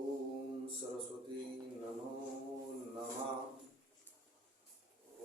ओम सरस्वती नमो नमः।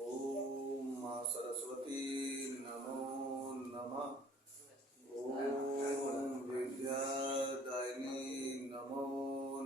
ओम मां सरस्वती नमो नमः। ओम विद्यादायिनी नमो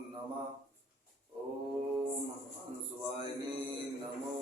नमः। ओम हंसवाहिनी नमो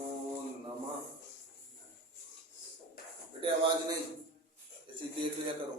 नमः। बेटे आवाज नहीं, ऐसी देख लिया करो।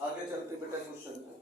आगे चलते बेटा क्वेश्चन को।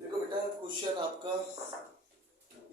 देखो बेटा क्वेश्चन आपका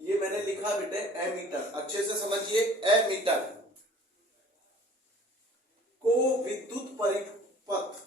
ये मैंने लिखा बेटे एमीटर, अच्छे से समझिए। एमीटर को विद्युत परिपथ,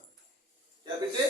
क्या बेटे,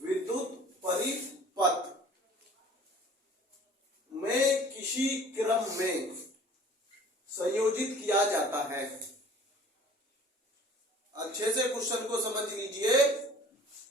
विद्युत परिपथ में किसी क्रम में संयोजित किया जाता है। अच्छे से क्वेश्चन को समझ लीजिए।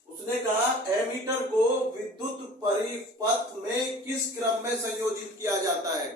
उसने कहा एमीटर को विद्युत परिपथ में किस क्रम में संयोजित किया जाता है।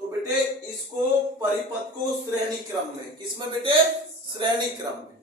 तो बेटे इसको परिपथ को श्रेणी क्रम में, किसमें बेटे, श्रेणी क्रम में।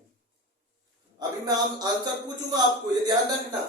अभी मैं आंसर पूछूंगा आपको, ये ध्यान रखना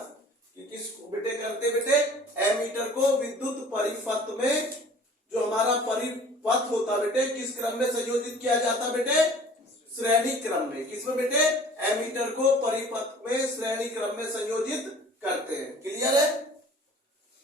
कि किसको बेटे करते बेटे, एमीटर को विद्युत परिपथ में, जो हमारा परिपथ होता बेटे, किस क्रम में संयोजित किया जाता बेटे, श्रेणी क्रम में। किसमें बेटे, एमीटर को परिपथ में श्रेणी क्रम में संयोजित करते हैं। क्लियर है।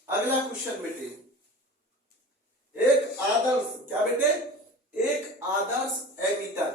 अगला क्वेश्चन बेटे, एक आदर्श, क्या बेटे, एक आदर्श एमीटर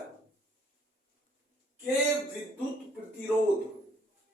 के विद्युत प्रतिरोध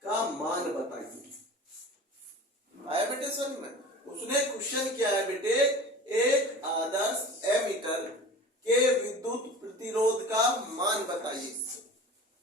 का मान बताइए। आया बेटे समझ में। उसने क्वेश्चन किया है बेटे, एक आदर्श एमीटर के विद्युत प्रतिरोध का मान बताइए।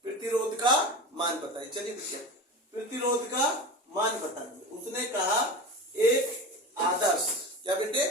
प्रतिरोध का मान बताइए। चलिए बेटा प्रतिरोध का मान बताइए। उसने कहा एक आदर्श, क्या बेटे,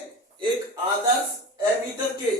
एक आदर्श एमीटर के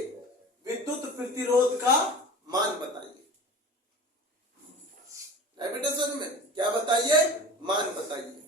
विद्युत प्रतिरोध का मान बताइए। बेटे समझ में, क्या बताइए, मान बताइए।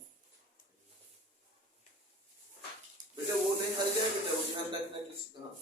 बेटे वो नहीं हल जाए बेटे, वो ध्यान रखना किसी। हाँ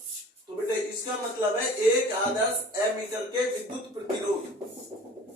तो बेटे इसका मतलब है एक आदर्श एमीटर के विद्युत प्रतिरोध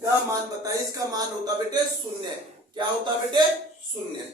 का मान बताइए। इसका मान होता बेटे शून्य। क्या होता बेटे, शून्य।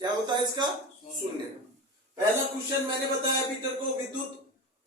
क्या होता है इसका, शून्य। पहला क्वेश्चन मैंने बताया एमीटर को विद्युत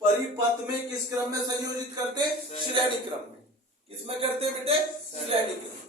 परिपथ में किस क्रम में संयोजित करते, श्रेणी क्रम में। किसमें करते बेटे, श्रेणी क्रम में।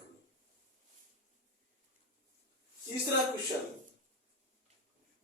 तीसरा क्वेश्चन,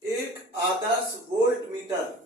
एक आदर्श वोल्ट मीटर,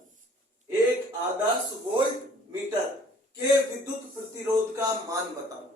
एक आदर्श वोल्ट मीटर के विद्युत प्रतिरोध का मान बताओ।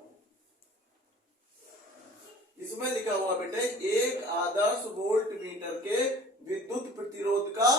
इसमें लिखा हुआ बेटे, एक आदर्श वोल्ट मीटर के विद्युत प्रतिरोध का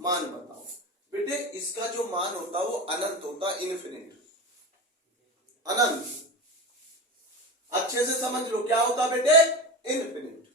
मान बताओ। बेटे इसका जो मान होता वो अनंत होता, इनफिनिट, अनंत। अच्छे से समझ लो, क्या होता बेटे, इनफिनिट,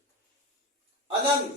अनंत।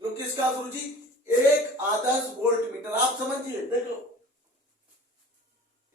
लो किसका गुरुजी, एक आदर्श वोल्ट मीटर। आप समझिए, देखो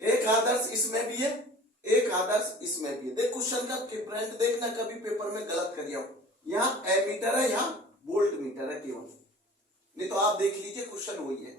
एक आदर्श इसमें भी है, एक आदर्श इसमें भी है। देख क्वेश्चन का प्रिंट देखना, कभी पेपर में गलत करिए। यहाँ एमीटर है, यहाँ वोल्ट मीटर है केवल, नहीं तो आप देख लीजिए क्वेश्चन वही है।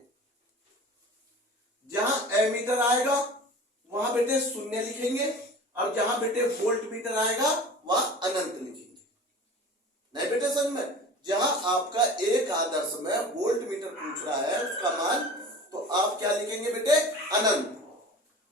जहां एमीटर आएगा वहां बेटे शून्य लिखेंगे, और जहां बेटे वोल्ट मीटर आएगा वहां अनंत लिखेंगे। नहीं बेटे समझ में। जहां आपका एक आदर्श में वोल्ट मीटर पूछ रहा है उसका मान, तो आप क्या लिखेंगे बेटे, अनंत।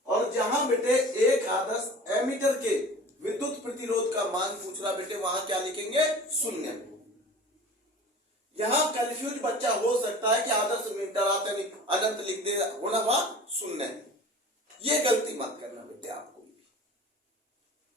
और जहां बेटे एक आदर्श एमीटर के विद्युत प्रतिरोध का मान पूछ रहा बेटे, वहां क्या लिखेंगे, शून्य। यहां कंफ्यूज बच्चा हो सकता है कि आदर्श मीटर आते नहीं अनंत लिख दे, होना वहां शून्य। ये गलती मत करना बेटे आपको भी।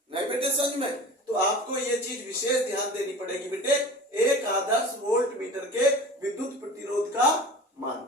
नहीं बेटे समझ में। तो आपको ये चीज विशेष ध्यान देनी पड़ेगी बेटे, एक आदर्श वोल्ट मीटर के विद्युत प्रतिरोध का मान।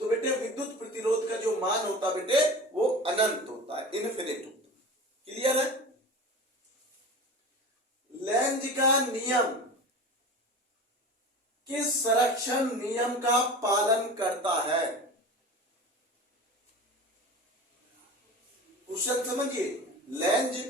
तो बेटे विद्युत प्रतिरोध का जो मान होता बेटे वो अनंत होता है, इनफिनिट होता है। क्लियर है। लेंज का नियम किस संरक्षण नियम का पालन करता है। क्वेश्चन समझिए, लेंज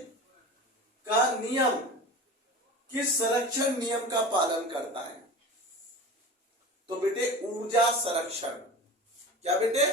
का नियम किस संरक्षण नियम का पालन करता है। तो बेटे ऊर्जा संरक्षण। क्या बेटे,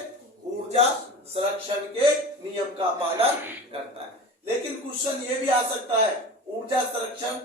ऊर्जा संरक्षण के नियम का पालन करता है। लेकिन क्वेश्चन ये भी आ सकता है, ऊर्जा संरक्षण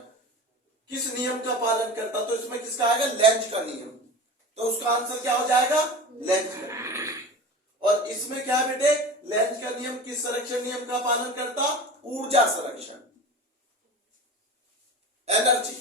किस नियम का पालन करता, तो इसमें किसका आएगा, लेंज का नियम। तो उसका आंसर क्या हो जाएगा, लेंज का नियम। और इसमें क्या है बेटे, लेंज का नियम किस संरक्षण नियम का पालन करता, ऊर्जा संरक्षण, एनर्जी।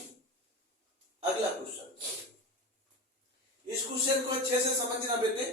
अगला क्वेश्चन, इस क्वेश्चन को अच्छे से समझना बेटे।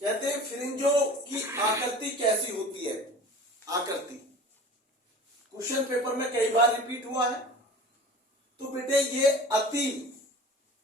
कहते हैं फ्रिंजों की आकृति कैसी होती है, आकृति क्वेश्चन पेपर में कई बार रिपीट हुआ है। तो बेटे ये अति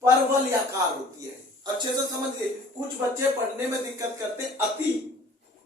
परवलयाकार होती है, अच्छे से समझिए। कुछ बच्चे पढ़ने में दिक्कत करते हैं, अति,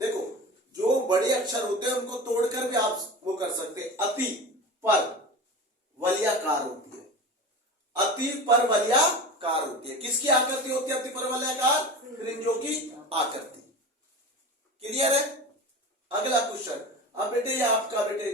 देखो जो बड़े अक्षर होते हैं उनको तोड़कर भी आप वो कर सकते हैं, अति परवलयाकार होती है, अति परवलयाकार होती है। किसकी आकृति होती है अति परवलयाकार, फ्रिंजों की आकृति। क्लियर है। अगला क्वेश्चन, अब बेटे ये आपका बेटे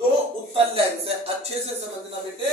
दो उत्तल लेंस है, अच्छे से समझना बेटे,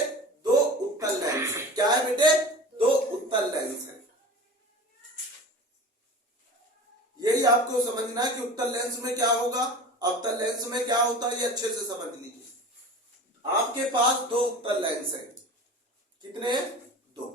दो उत्तल लेंस है। क्या है बेटे, दो उत्तल लेंस है। यही आपको समझना है कि उत्तल लेंस में क्या होगा, अवतल लेंस में क्या होता है, ये अच्छे से समझ लीजिए। आपके पास दो उत्तल लेंस है, कितने, दो।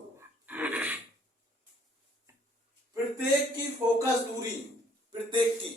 प्रत्येक की फोकस दूरी, प्रत्येक की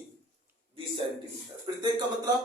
20 सेंटीमीटर। प्रत्येक का मतलब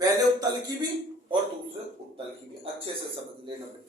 पहले उत्तल की भी और दूसरे उत्तल की भी, अच्छे से समझ लेना बेटे।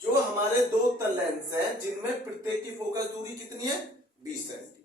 जो हमारे दो उत्तल लेंस हैं जिनमें प्रत्येक की फोकस दूरी कितनी है, 20 सेंटीमीटर।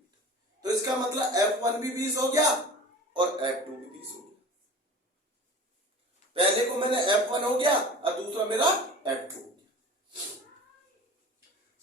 तो इसका मतलब F1 भी 20 हो गया और F2 भी 20 हो गया। पहले को मैंने F1 हो गया और दूसरा मेरा F2 हो गया।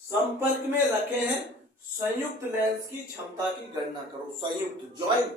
संपर्क में रखे हैं संयुक्त लेंस की क्षमता की गणना करो। संयुक्त, जॉइंट,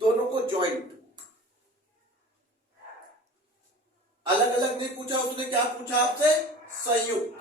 दोनों को जॉइंट, अलग अलग नहीं पूछा उसने, क्या पूछा आपसे, संयुक्त,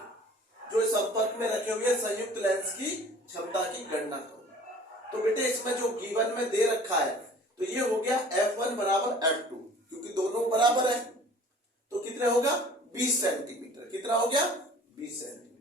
जो संपर्क में रखे हुए संयुक्त लेंस की क्षमता की गणना करो। तो बेटे इसमें जो गिवन में दे रखा है, तो ये हो गया F1 बराबर F2, क्योंकि दोनों बराबर है। तो कितने होगा, 20 सेंटीमीटर। कितना हो गया, 20 सेंटीमीटर।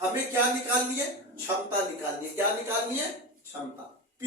हमें क्या निकालनी है, क्षमता निकालनी है। क्या निकालनी है, क्षमता, P।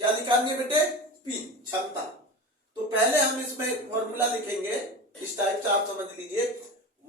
क्या निकालनी है बेटे, P, क्षमता। तो पहले हम इसमें फॉर्मूला लिखेंगे, इस टाइप से आप समझ लीजिए।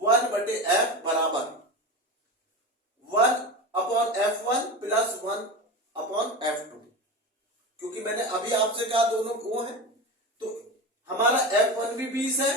1/F बराबर 1/F1 प्लस 1/F2, क्योंकि मैंने अभी आपसे कहा दोनों वो है। तो हमारा F1 भी 20 है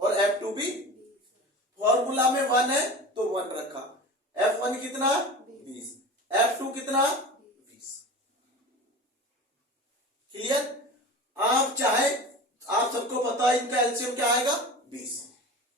और F2 भी, फॉर्मूला में 1 है तो 1 रखा। F1 कितना, 20, F2 कितना, 20। क्लियर। आप चाहे, आप सबको पता है इनका एलसीएम क्या आएगा, 20।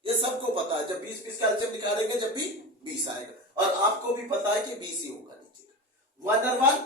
ये सबको पता है, जब 20 का एलसीएम निकालेंगे जब भी 20 आएगा। और आपको भी पता है कि 20 ही होगा नीचे। 1 और 1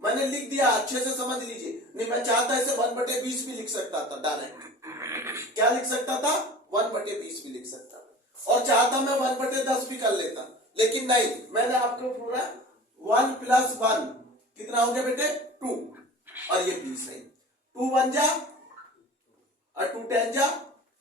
मैंने लिख दिया, अच्छे से समझ लीजिए। नहीं मैं चाहता इसे 1/20 भी लिख सकता था डायरेक्ट। क्या लिख सकता था, 1/20 भी लिख सकता था। और चाहता मैं 1/10 भी कर लेता, लेकिन नहीं, मैंने आपको पूरा 1 + 1 कितना हो गया बेटे, 2, और ये 20 है। 2 1 जा और 2 10 जा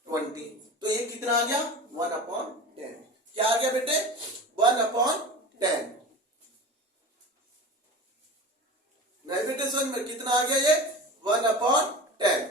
20, तो ये कितना आ गया, 1/10। क्या आ गया बेटे, 1/10। नहीं बेटे समझ में, कितना आ गया ये, 1/10।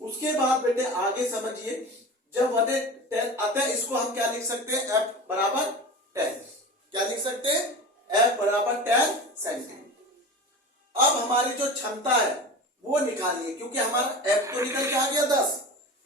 उसके बाद बेटे आगे समझिए, जब 1/10 आता है, इसको हम क्या लिख सकते हैं, F बराबर 10। क्या लिख सकते हैं, F बराबर 10 सेंटीमीटर। अब हमारी जो क्षमता है वो निकालिए, क्योंकि हमारा F तो निकल के आ गया 10,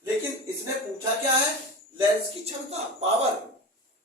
लेकिन इसने पूछा क्या है, लेंस की क्षमता, पावर।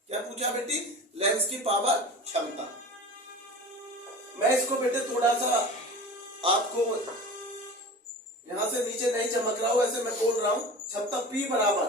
क्या पूछा बेटी, लेंस की पावर, क्षमता। मैं इसको बेटे थोड़ा सा आपको यहां से नीचे नहीं चमक रहा हूं, ऐसे मैं बोल रहा हूं। क्षमता P बराबर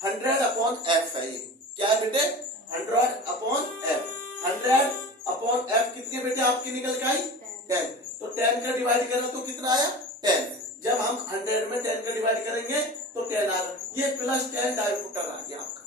100/F है। ये क्या है बेटे, 100/F। 100/F कितनी बेटे आपकी निकल के आई, 10। तो 10 का डिवाइड करना तो कितना आया, 10। जब हम 100 में 10 का डिवाइड करेंगे तो 10 आ रहा, ये +10 डायमीटर आ गया आपका।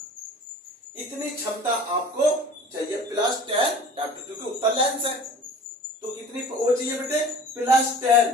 इतनी क्षमता आपको चाहिए, +10 डायमीटर, क्योंकि उत्तल लेंस है। तो कितनी वो चाहिए बेटे, +10।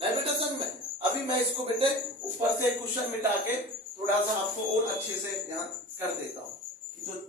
नहीं बेटे समझ में। अभी मैं इसको बेटे ऊपर से क्वेश्चन मिटा के थोड़ा सा आपको और अच्छे से यहाँ कर देता हूं कि जो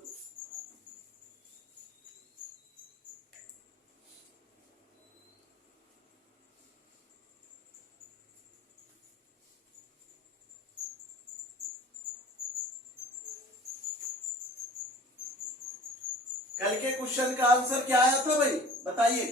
कल के क्वेश्चन का आंसर क्या आया था भाई, बताइए,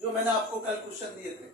जो मैंने आपको कल क्वेश्चन दिए थे।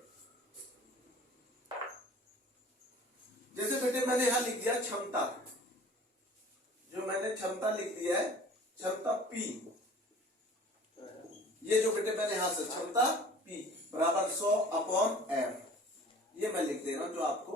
जैसे बेटे मैंने यहां लिख दिया क्षमता, जो मैंने क्षमता लिख दिया है, क्षमता P, ये जो बेटे मैंने यहां से क्षमता P बराबर 100/m, ये मैं लिख दे रहा हूं, जो आपको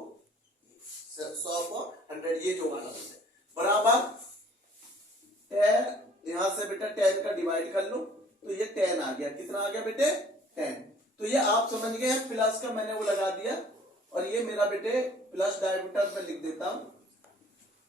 100/100 ये जो वाला बराबर 10, यहां से बेटा 10 का डिवाइड कर लो तो ये 10 आ गया। कितना आ गया बेटे 10। तो ये आप समझ गए, प्लस का मैंने वो लगा दिया, और ये मेरा बेटे प्लस डायमीटर में लिख देता हूं,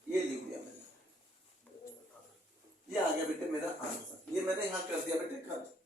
ये लिख दिया मैंने, ये आ गया बेटे मेरा आंसर। ये मैंने यहां कर दिया बेटे,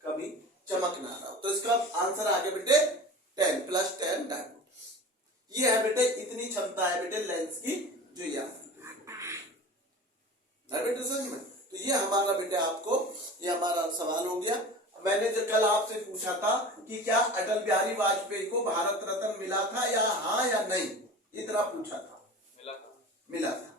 कभी चमक ना रहा, तो इसका आंसर आ गया बेटे 10 + 10 डायमीटर। ये है बेटे, इतनी क्षमता है बेटे लेंस की, जो ये बेटे समझ में। तो ये हमारा बेटे आपको, ये हमारा सवाल हो गया। मैंने जो कल आपसे पूछा था कि क्या अटल बिहारी वाजपेयी को भारत रत्न मिला था, या हाँ या नहीं, इतना पूछा था। मिला था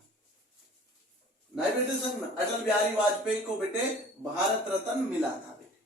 नहीं बेटे समझ में। अटल बिहारी वाजपेयी को बेटे भारत रत्न मिला था बेटे,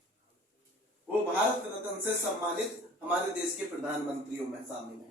वो भारत रत्न से सम्मानित हमारे देश के प्रधानमंत्रियों में शामिल है।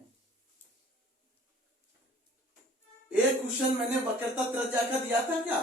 एक क्वेश्चन मैंने वक्रता त्रिज्या का दिया था क्या,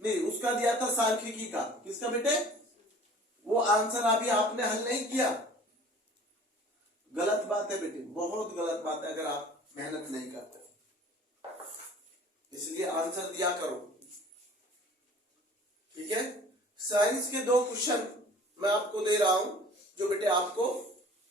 नहीं, उसका दिया था सांख्यिकी का। किसका बेटे, वो आंसर अभी आपने हल नहीं किया। गलत बात है बेटे, बहुत गलत बात है अगर आप मेहनत नहीं करते, इसलिए आंसर दिया करो, ठीक है। साइंस के 2 क्वेश्चन मैं आपको दे रहा हूं, जो बेटे आपको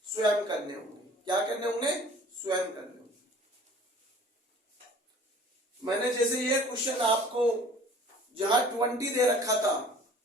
स्वयं करने होंगे। क्या करने होंगे, स्वयं करने होंगे। मैंने जैसे ये क्वेश्चन आपको जहां 20 दे रखा था,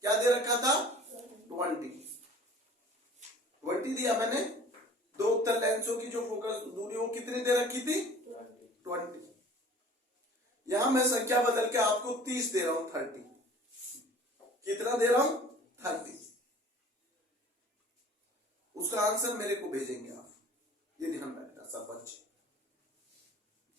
क्या दे रखा था 20 दिया मैंने, 2 उत्तर लेंसों की जो फोकस दूरी वो कितनी दे रखी थी 20। यहां मैं संख्या बदल के आपको 30 दे रहा हूं, 30। कितना दे रहा हूं 30। उसका आंसर मेरे को भेजेंगे आप, ये ध्यान रखना सब बच्चे,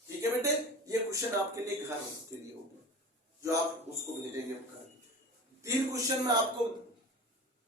ठीक है बेटे। ये क्वेश्चन आपके लिए घर के लिए होगा, जो आप उसको भेजेंगे। 3 क्वेश्चन मैं आपको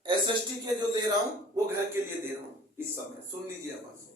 SST के जो दे रहा हूं, वो घर के लिए दे रहा हूं इस समय, सुन लीजिए बस।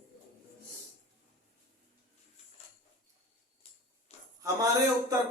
हमारे उत्तर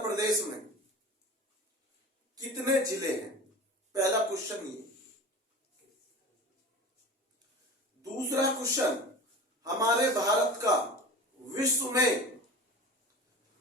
प्रदेश में कितने जिले हैं, पहला क्वेश्चन ये। दूसरा क्वेश्चन, हमारे भारत का विश्व में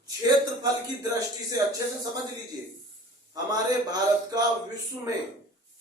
क्षेत्रफल की दृष्टि से, अच्छे से समझ लीजिए, हमारे भारत का विश्व में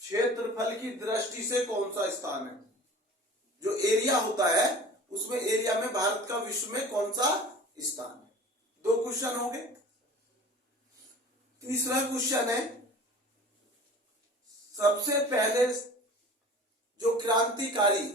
क्षेत्रफल की दृष्टि से कौन सा स्थान है। जो एरिया होता है उसमें, एरिया में भारत का विश्व में कौन सा स्थान है। 2 क्वेश्चन हो गए। तीसरा क्वेश्चन है, सबसे पहले जो क्रांतिकारी,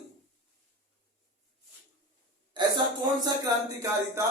ऐसा कौन सा क्रांतिकारी था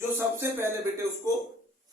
जो सबसे पहले बेटे उसको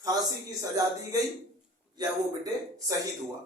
फांसी की सजा दी गई, या वो बेटे शहीद हुआ।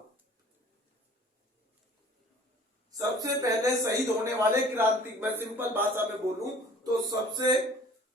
सबसे पहले शहीद होने वाले क्रांति, मैं सिंपल भाषा में बोलूं तो सबसे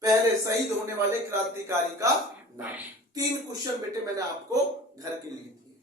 पहले शहीद होने वाले क्रांतिकारी का नाम। 3 क्वेश्चन बेटे मैंने आपको घर के लिए दिए,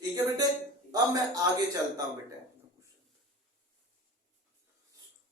ठीक है बेटे। अब मैं आगे चलता हूं बेटे,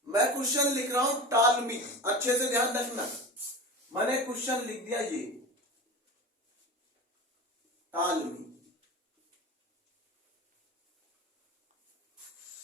मैं क्वेश्चन लिख रहा हूं टालमी, अच्छे से ध्यान रखना। मैंने क्वेश्चन लिख दिया ये टालमी,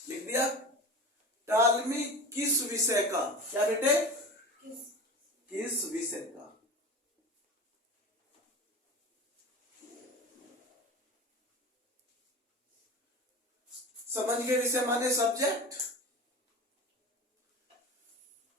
लिख दिया। टालमी किस विषय का, क्या बेटे, किस विषय का। समझ गए, विषय माने सब्जेक्ट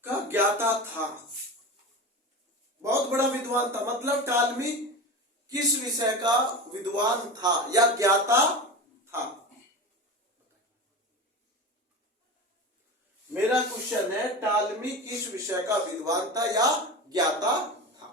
का ज्ञाता था, बहुत बड़ा विद्वान था। मतलब टालमी किस विषय का विद्वान था या ज्ञाता था। मेरा क्वेश्चन है टालमी किस विषय का विद्वान था या ज्ञाता था?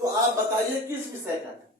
तो आप बताइए किस विषय का था?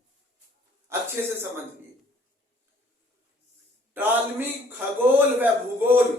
अच्छे से समझ लिए। टालमी खगोल व भूगोल,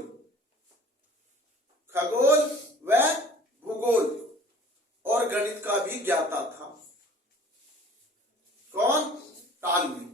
खगोल व भूगोल और गणित का भी ज्ञाता था। कौन? टालमी।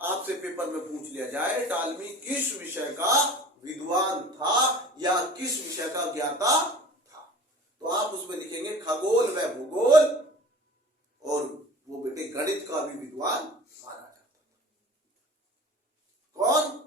आपसे पेपर में पूछ लिया जाए टालमी किस विषय का विद्वान था या किस विषय का ज्ञाता था, तो आप उसमें लिखेंगे खगोल व भूगोल और वो बेटे गणित का भी विद्वान माना जाता था। कौन?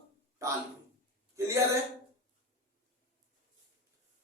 टालमी। क्लियर है?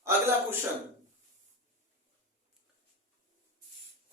अगला क्वेश्चन,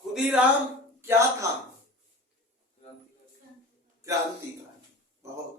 खुदीराम क्या था? क्रांतिकारी। बहुत।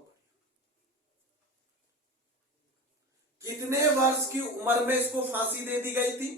कितने वर्ष की उम्र में इसको फांसी दे दी गई थी?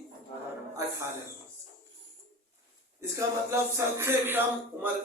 18 वर्ष। इसका मतलब सबसे कम उम्र,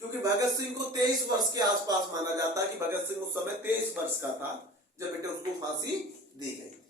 क्योंकि भगत सिंह को 23 वर्ष के आसपास माना जाता है कि भगत सिंह उस समय 23 वर्ष का था जब बेटे उसको फांसी दी गई थी,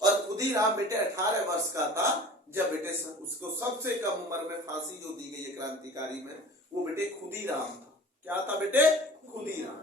और खुदीराम बेटे 18 वर्ष का था जब बेटे उसको सबसे कम उम्र में फांसी जो दी गई है क्रांतिकारी में, वो बेटे खुदीराम था। क्या था बेटे? खुदीराम।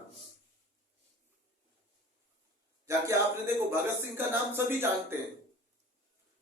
जाके आपने देखो भगत सिंह का नाम सभी जानते हैं,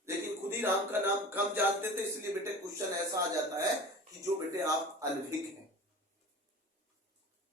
लेकिन खुदीराम का नाम कम जानते थे, इसलिए बेटे क्वेश्चन ऐसा आ जाता है कि जो बेटे आप अनभिज्ञ हैं।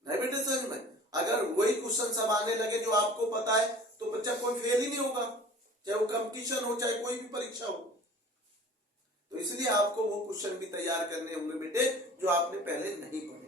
नहीं बेटे समझ में? अगर वही क्वेश्चन सब आने लगे जो आपको पता है तो बच्चा कोई फेल ही नहीं होगा, चाहे वो कंपटीशन हो चाहे कोई भी परीक्षा हो। तो इसलिए आपको वो क्वेश्चन भी तैयार करने होंगे बेटे जो आपने पहले नहीं पढ़े।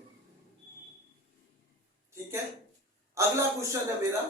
ठीक है? अगला क्वेश्चन है मेरा,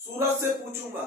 सूरज से पूछूंगा,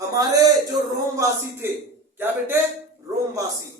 हमारे जो रोमवासी थे, क्या बेटे? रोमवासी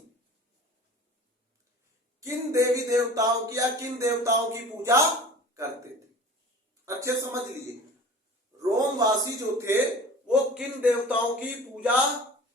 किन देवी देवताओं की या किन देवताओं की पूजा करते थे? अच्छे समझ लीजिए, रोमवासी जो थे वो किन देवताओं की पूजा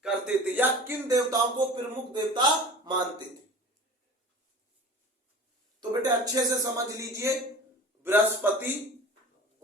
करते थे या किन देवताओं को प्रमुख देवता मानते थे? तो बेटे अच्छे से समझ लीजिए, बृहस्पति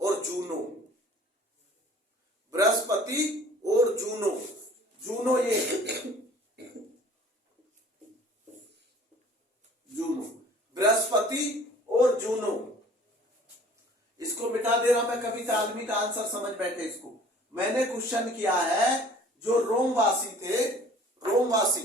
और जूनो, बृहस्पति और जूनो, जूनो ये जूनो, बृहस्पति और जूनो, इसको मिटा दे रहा मैं, कभी तालमी का आंसर समझ बैठे इसको। मैंने क्वेश्चन किया है जो रोमवासी थे, रोमवासी,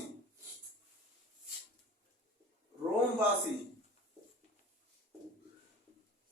रोमवासी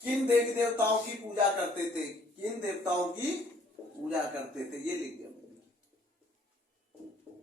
किन देवी देवताओं की पूजा करते थे? किन देवताओं की पूजा करते थे? ये लिख दिया मैंने,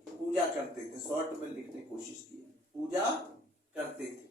पूजा करते थे, शॉर्ट में लिखने की कोशिश की, पूजा करते थे।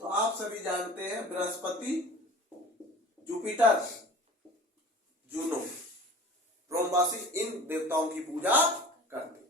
तो आप सभी जानते हैं बृहस्पति, जुपिटर, जूनो, रोमवासी इन देवताओं की पूजा करते थे।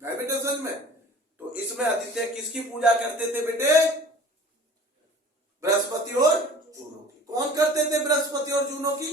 नहीं बेटे समझ में? तो इसमें आदित्य किसकी पूजा करते थे बेटे? बृहस्पति और जूनो की। कौन करते थे बृहस्पति और जूनो की?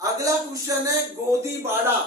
अगला क्वेश्चन है गोदी बाड़ा।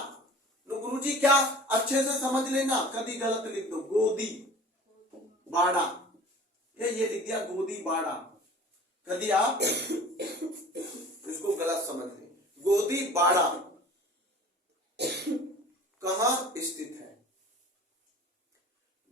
गुरुजी क्या? अच्छे से समझ लेना, कभी गलत लिख दो, गोदी बाड़ा, ये लिख दिया गोदी बाड़ा, कभी आप इसको गलत समझ लें। गोदी बाड़ा कहां स्थित है?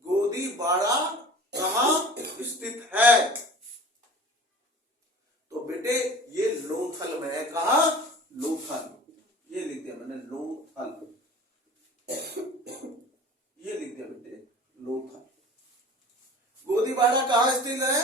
गोदी बाड़ा कहां स्थित है? तो बेटे ये लोथल में है। कहा? लोथल, ये लिख दिया मैंने, लोथल, ये लिख दिया बेटे, लोथल। गोदीबाड़ा कहां स्थित है?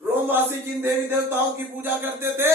रोमवासी किन देवी देवताओं की पूजा करते थे?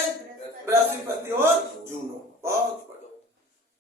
बृहस्पति और जूनो। बहुत बड़ा।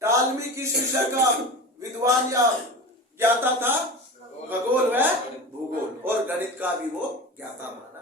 टालमी किस विषय का विद्वान या ज्ञाता था? खगोल व भूगोल और गणित का भी वो ज्ञाता माना।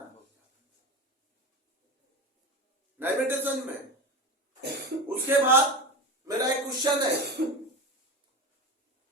नहीं बेटे समझ में? उसके बाद मेरा एक क्वेश्चन है,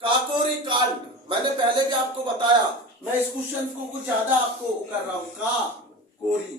काकोरी कांड। मैंने पहले भी आपको बताया, मैं इस क्वेश्चन को कुछ ज्यादा आपको कर रहा हूं। काकोरी,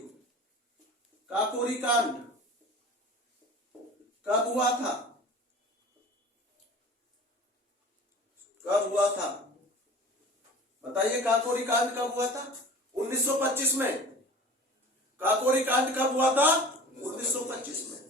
काकोरी कांड कब हुआ था? कब हुआ था? बताइए, काकोरी कांड कब हुआ था? 1925 में। काकोरी कांड कब हुआ था? 1925 में।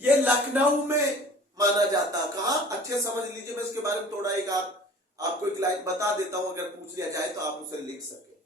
ये लखनऊ में माना जाता। कहा? अच्छे समझ लीजिए, मैं इसके बारे में थोड़ा एक आपको एक लाइन बता देता हूं, अगर पूछ लिया जाए तो आप उसे लिख सके।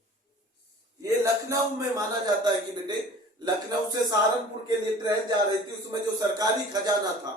ये लखनऊ में माना जाता है कि बेटे लखनऊ से सहारनपुर के लिए ट्रेन जा रही थी, उसमें जो सरकारी खजाना था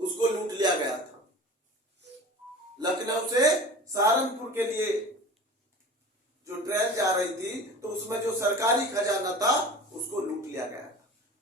उसको लूट लिया गया था। लखनऊ से सहारनपुर के लिए जो ट्रेन जा रही थी तो उसमें जो सरकारी खजाना था उसको लूट लिया गया था।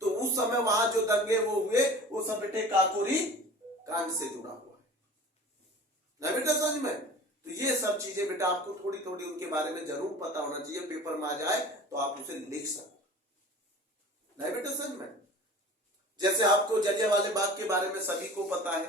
तो उस समय वहां जो दंगे वो हुए वो सब बेटे काकोरी कांड से जुड़ा हुआ है ना बेटा, समझ में? तो ये सब चीजें बेटा आपको थोड़ी थोड़ी उनके बारे में जरूर पता होना चाहिए, पेपर में आ जाए तो आप उसे लिख सको ना बेटा, समझ में? जैसे आपको जलियांवाले बाग के बारे में सभी को पता है,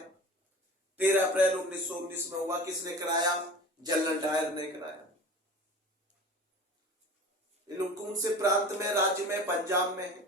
13 अप्रैल 1919 में हुआ। किसने कराया? जनरल डायर ने कराया। ये लोग कौन से प्रांत में, राज्य में? पंजाब में है।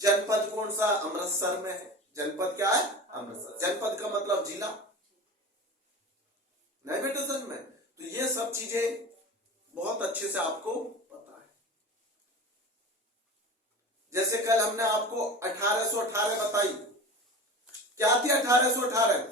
जनपद कौन सा? अमृतसर में है। जनपद क्या है? अमृतसर। जनपद का मतलब जिला, नहीं बेटा समझ में? तो ये सब चीजें बहुत अच्छे से आपको पता है। जैसे कल हमने आपको 1818 बताई, क्या थी 1818?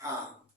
हाँ,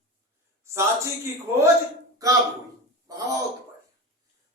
सांची की खोज कब हुई? बहुत बढ़िया।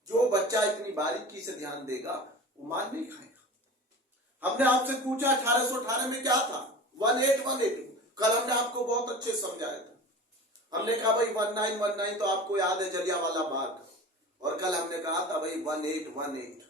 जो बच्चा इतनी बारीकी से ध्यान देगा वो मान नहीं खाएगा। हमने आपसे पूछा 1818 में क्या था? 1818। कल हमने आपको बहुत अच्छे समझाया था। हमने कहा भाई 1919 तो आपको याद है जलियांवाला बाग, और कल हमने कहा था भाई 1818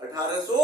1800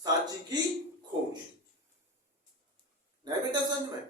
सांची की खोज, नहीं बेटा समझ में?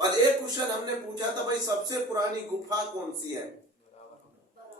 और एक क्वेश्चन हमने पूछा था भाई सबसे पुरानी गुफा कौन सी है?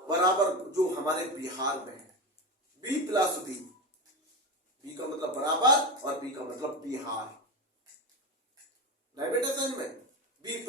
बराबर, जो हमारे बिहार में है। B+B, बी का मतलब बराबर और बी का मतलब बिहार, नहीं बेटा समझ में? B+B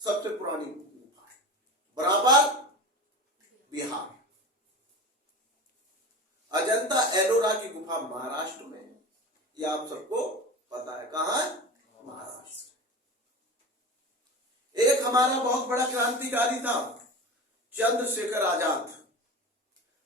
सबसे पुरानी गुफा है, बराबर बिहार। अजंता एलोरा की गुफा महाराष्ट्र में है, यह आप सबको पता है। कहां है? महाराष्ट्र। एक हमारा बहुत बड़ा क्रांतिकारी था चंद्रशेखर आजाद।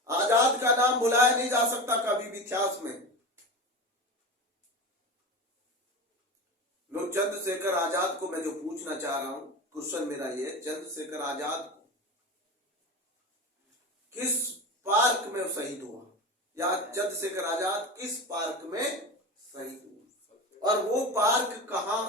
आजाद का नाम भुलाया नहीं जा सकता कभी भी इतिहास में। लोग चंद्रशेखर आजाद को, मैं जो पूछना चाह रहा हूं क्वेश्चन मेरा ये, चंद्रशेखर आजाद किस पार्क में शहीद हुआ, या चंद्रशेखर आजाद किस पार्क में शहीद हुआ, और वो पार्क कहां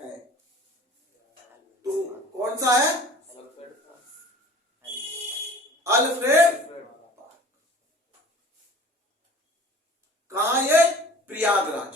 है? तो कौन सा है? Alfred park. कहां? ये प्रयागराज,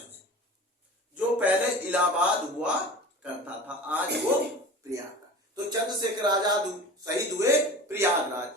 जो पहले इलाहाबाद हुआ करता था, आज वो प्रयागराज। तो चंद्रशेखर आजाद शहीद हुए प्रयागराज,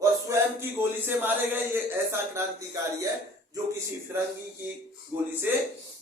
और स्वयं की गोली से मारे गए। ये ऐसा क्रांतिकारी है जो किसी फिरंगी की गोली से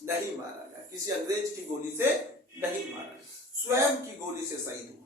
नहीं मारा गया, किसी अंग्रेज की गोली से नहीं मारा गया, स्वयं की गोली से शहीद हुआ,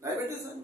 नहीं बेटे सर?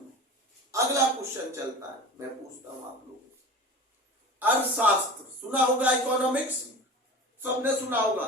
अगला क्वेश्चन चलता है, मैं पूछता हूं आप लोगों से। अर्थशास्त्र सुना होगा, इकोनॉमिक्स सबने सुना होगा।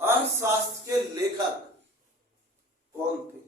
अर्थशास्त्र के लेखक कौन थे,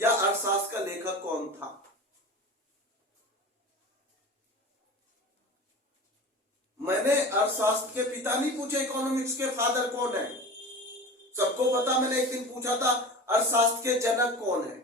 या अर्थशास्त्र का लेखक कौन था? मैंने अर्थशास्त्र के पिता नहीं पूछे, इकोनॉमिक्स के फादर कौन है? सबको पता, मैंने एक दिन पूछा था अर्थशास्त्र के जनक कौन है।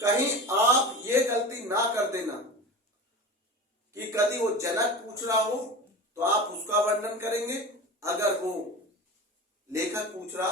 कहीं आप ये गलती ना कर देना कि कभी वो जनक पूछ रहा हो तो आप उसका वर्णन करेंगे, अगर वो लेखक पूछ रहा।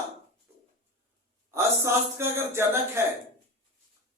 अर्थशास्त्र का अगर जनक है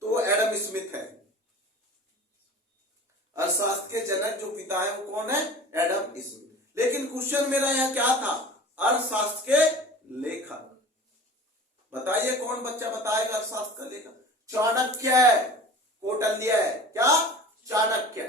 तो वो एडम स्मिथ है। अर्थशास्त्र के जनक जो पिता है वो कौन है? Adam Smith. लेकिन क्वेश्चन मेरा यहाँ क्या था? अर्थशास्त्र के लेखक बताइए, कौन बच्चा बताएगा अर्थशास्त्र का लेखक? चाणक्य है, कौटिल्य है, क्या? चाणक्य।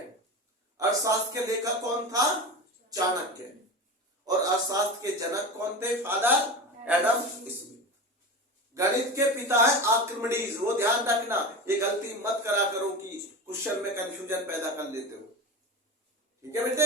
अर्थशास्त्र के लेखक कौन था? चाणक्य। और अर्थशास्त्र के जनक कौन थे? Father Adam Smith. गणित के पिता है आर्किमिडीज। वो ध्यान रखना, ये गलती मत करा करो कि क्वेश्चन में कंफ्यूजन पैदा कर लेते हो, ठीक है बेटे?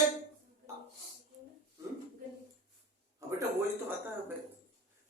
हाँ बेटा, वही तो आता है।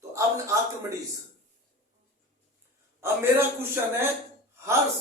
तो अब आर्किमिडीज। अब मेरा क्वेश्चन है हर्ष,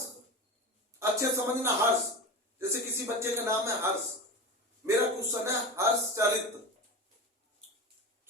अच्छे समझना, हर्ष जैसे किसी बच्चे का नाम है हर्ष। मेरा क्वेश्चन है हर्ष चरित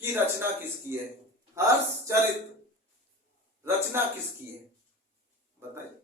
की रचना किसकी है? हर्ष चरित रचना किसकी है बताइए।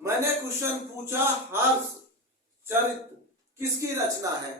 मैंने क्वेश्चन पूछा हर्ष चरित किसकी रचना है?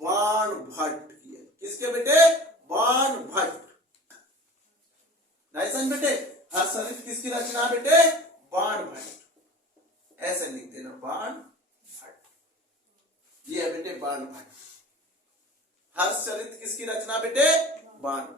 बाण भट्ट की है। किसके बेटे? बाण भट्ट। नहीं समझ बेटे? हर्ष चरित किसकी रचना है बेटे? बाण भट्ट। ऐसे लिख देना, बाण भट्ट। ये है बेटे बाण भट्ट। हर्ष चरित किसकी रचना बेटे? बाण भट्ट।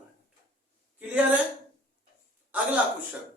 क्लियर है? अगला क्वेश्चन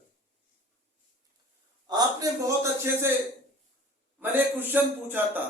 आपने बहुत अच्छे से, मैंने क्वेश्चन पूछा था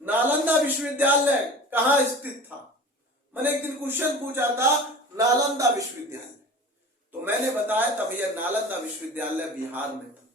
नालंदा विश्वविद्यालय कहां स्थित था। मैंने एक दिन क्वेश्चन पूछा था नालंदा विश्वविद्यालय, तो मैंने बताया था भैया नालंदा विश्वविद्यालय बिहार में था।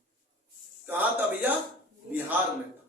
कहां था भैया? बिहार में था।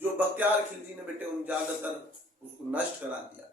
जो बख्तियार खिलजी ने बेटे उन ज्यादातर उसको नष्ट करा दिया।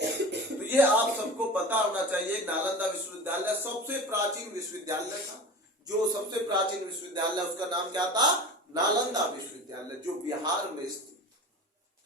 तो ये आप सबको पता होना चाहिए, नालंदा विश्वविद्यालय सबसे प्राचीन विश्वविद्यालय था। जो सबसे प्राचीन विश्वविद्यालय उसका नाम क्या था? नालंदा विश्वविद्यालय, जो बिहार में स्थित।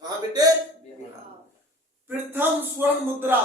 कहां बेटे? बिहार। प्रथम स्वर्ण मुद्रा,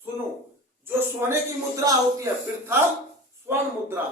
सुनो, जो सोने की मुद्रा होती है प्रथम स्वर्ण मुद्रा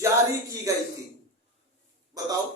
जारी की गई थी। बताओ,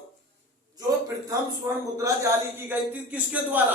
जो प्रथम स्वर्ण मुद्रा जारी की गई थी किसके द्वारा?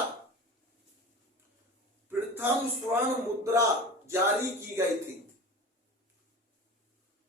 प्रथम स्वर्ण मुद्रा जारी की गई थी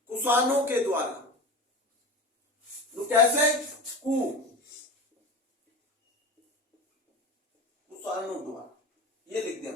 कुषाणों के द्वारा। तो कैसे? कुषाणों द्वारा, ये लिख दिया।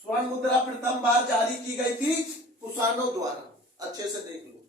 स्वर्ण मुद्रा प्रथम बार जारी की गई थी कुषाणों द्वारा। अच्छे से देख लो,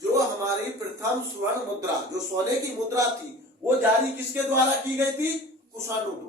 जो हमारी प्रथम स्वर्ण मुद्रा जो सोने की मुद्रा थी वो जारी किसके द्वारा की गई थी? कुषाणों द्वारा।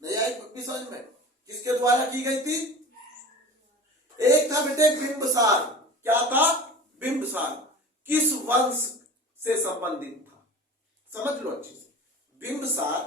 नहीं आई समझ में? किसके द्वारा की गई थी? एक था बेटे बिंबसार। क्या था? बिंबसार। किस वंश से संबंधित था? समझ लो अच्छे से, बिंबसार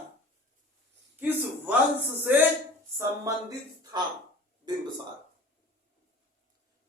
किस वंश से संबंधित था? बिंबसार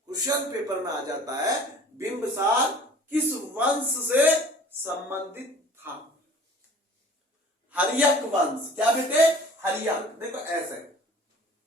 क्वेश्चन पेपर में आ जाता है, बिंबसार किस वंश से संबंधित था? हर्यक वंश। क्या बेटे? हर्यक। देखो ऐसे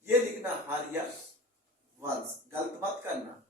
ये लिखना, हर्यक वंश, गलत मत करना।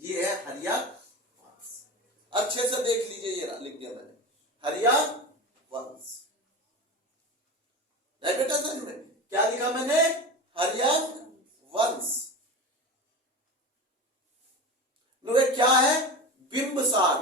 ये है हर्यक वंश। अच्छे से देख लीजिए, ये लिख दिया मैंने, हर्यक वंश। नहीं बेटा समझ में? क्या लिखा मैंने? हर्यक वंश। क्या है? बिंबसार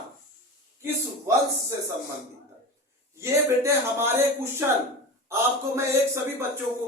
किस वंश से संबंधित है? ये बेटे हमारे क्वेश्चन, आपको मैं एक सभी बच्चों को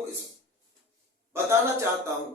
बताना चाहता हूं,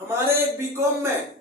हमारे बीकॉम में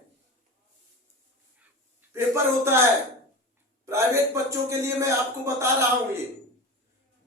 पेपर होता है प्राइवेट बच्चों के लिए, मैं आपको बता रहा हूं, ये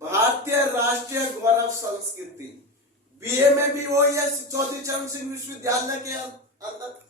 भारतीय राष्ट्रीय गौरव संस्कृति। बीए में भी वही है, चौधरी चरण सिंह विश्वविद्यालय के अंदर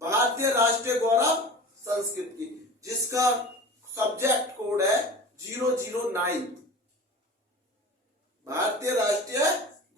भारतीय राष्ट्रीय गौरव संस्कृति, जिसका सब्जेक्ट कोड है 009। भारतीय राष्ट्रीय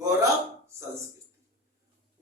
गौरव संस्कृति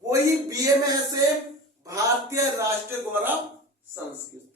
वही बीए में है सेम, भारतीय राष्ट्रीय गौरव संस्कृति।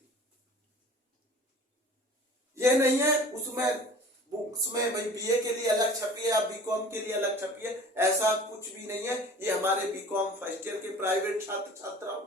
ये नहीं है उसमें बुक्स में भाई बीए के लिए अलग छपी है या बीकॉम के लिए अलग छपी है, ऐसा कुछ भी नहीं है। ये हमारे बीकॉम फर्स्ट ईयर के प्राइवेट छात्र छात्राओं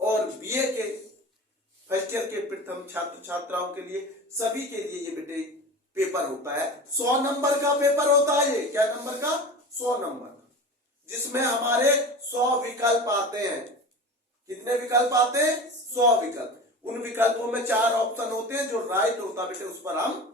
और बीए के फर्स्ट ईयर के प्रथम छात्र छात्राओं के लिए, सभी के लिए ये बेटे पेपर होता है। 100 नंबर का पेपर होता है। ये क्या नंबर का? 100 नंबर, जिसमें हमारे 100 विकल्प आते हैं। कितने विकल्प आते हैं? 100 विकल्प। उन विकल्पों में 4 ऑप्शन होते हैं, जो राइट होता बेटे उस पर हम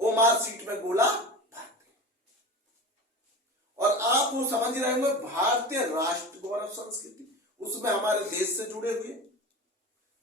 ओमार सीट में गोला भरते हैं। और आप वो समझ रहे होंगे भारतीय राष्ट्र गौरव संस्कृति, उसमें हमारे देश से जुड़े हुए,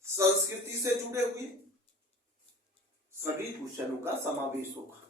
संस्कृति से जुड़े हुए सभी क्वेश्चनों का समावेश होगा।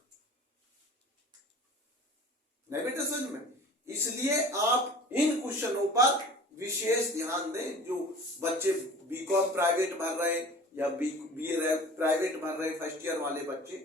नहीं बेटे समझ में? इसलिए आप इन क्वेश्चनों पर विशेष ध्यान दें, जो बच्चे बीकॉम प्राइवेट भर रहे या बीए प्राइवेट भर रहे फर्स्ट ईयर वाले बच्चे,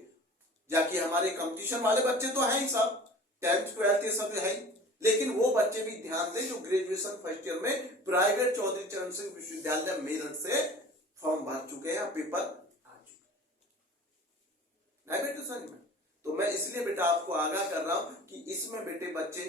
जाकि हमारे कंपटीशन वाले बच्चे तो हैं ही सब, 10th 12th ये सब है ही, लेकिन वो बच्चे भी ध्यान दें जो ग्रेजुएशन फर्स्ट ईयर में प्राइवेट चौधरी चरण सिंह विश्वविद्यालय मेरठ से फॉर्म भर चुके हैं, पेपर आ चुके नहीं बेटे समझ में। तो मैं इसलिए बेटा आपको आगाह कर रहा हूं कि इसमें बेटे बच्चे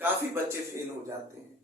काफी बच्चे फेल हो जाते हैं,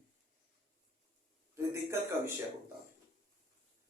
तो दिक्कत का विषय होता है।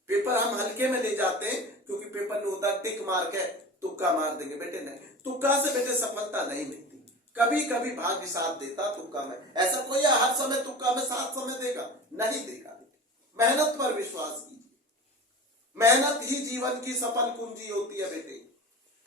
पेपर हम हल्के में ले जाते हैं क्योंकि पेपर में होता टिक मार्क है, तुक्का मार देंगे बेटे, नहीं, तुक्का से बेटे सफलता नहीं मिलती, कभी कभी भाग्य साथ देता तुक्का में, ऐसा कोई हर समय तुक्का में साथ समय देगा नहीं देगा। मेहनत पर विश्वास कीजिए, मेहनत ही जीवन की सफल कुंजी होती है बेटे,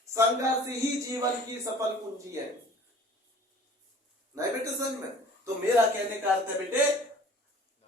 संघर्ष ही जीवन की सफल कुंजी है, नहीं बेटे समझ में। तो मेरा कहने का अर्थ है बेटे,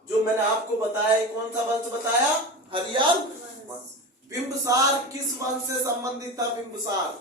जो मैंने आपको बताया, कौन सा वंश बताया, हरियंक वंश। बिंबसार किस वंश से संबंधित था, बिंबसार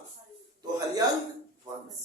तो हरियंक वंश।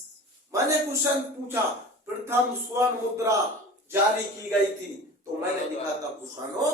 मैंने क्वेश्चन पूछा, प्रथम स्वर्ण मुद्रा जारी की गई थी, तो मैंने लिखा था कुशानो।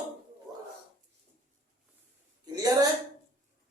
क्लियर है।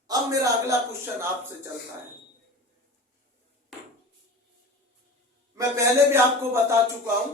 अब मेरा अगला क्वेश्चन आपसे चलता है। मैं पहले भी आपको बता चुका हूं,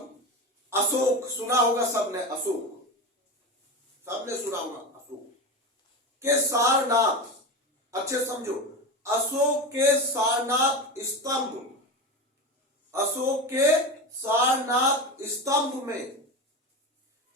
अशोक सुना होगा सबने, अशोक सबने सुना होगा, अशोक के सारनाथ, अच्छे समझो, अशोक के सारनाथ स्तंभ, अशोक के सारनाथ स्तंभ में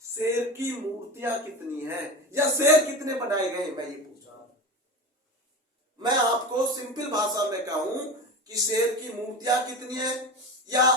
शेर की मूर्तियां कितनी हैं, या शेर कितने बनाए गए, मैं ये पूछ रहा हूं। मैं आपको सिंपल भाषा में कहूं कि शेर की मूर्तियां कितनी है, या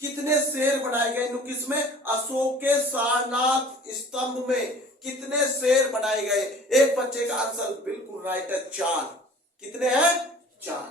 कितने शेर बनाए गए, किसमें, अशोक के सारनाथ स्तंभ में कितने शेर बनाए गए। एक बच्चे का आंसर बिल्कुल राइट है, 4। कितने हैं, 4।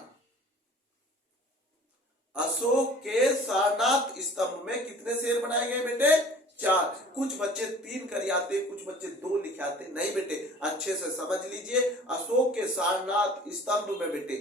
अशोक के सारनाथ स्तंभ में कितने शेर बनाए गए बेटे, 4। कुछ बच्चे 3 कर आते, कुछ बच्चे 2 लिखाते, नहीं बेटे अच्छे से समझ लीजिए। अशोक के सारनाथ स्तंभ में बेटे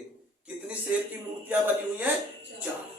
कितनी शेर की मूर्तियां बनी हुई हैं, 4।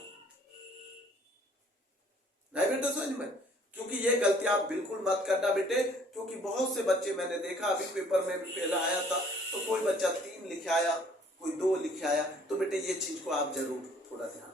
नहीं बेटे समझ में, क्योंकि ये गलती आप बिल्कुल मत करना बेटे, क्योंकि बहुत से बच्चे मैंने देखा, अभी पेपर में भी पहला आया था, तो कोई बच्चा 3 लिखे आया, कोई 2 लिखे आया, तो बेटे ये चीज को आप जरूर थोड़ा ध्यान दें।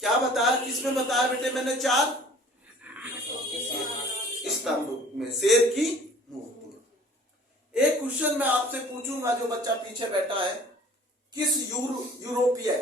क्या बताया, किसमें बताया बेटे मैंने, 4 स्तंभ में शेर की मूर्ति। एक क्वेश्चन मैं आपसे पूछूंगा, जो बच्चा पीछे बैठा है, किस यूरोपीय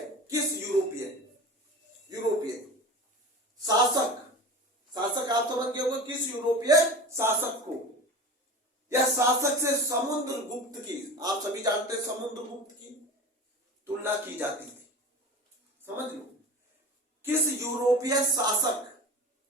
शासक आप समझ गए होंगे, किस यूरोपीय शासक को, या शासक से समुद्रगुप्त की, आप सभी जानते हैं समुद्रगुप्त की तुलना की जाती थी, समझ लो, किस यूरोपीय शासक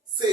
से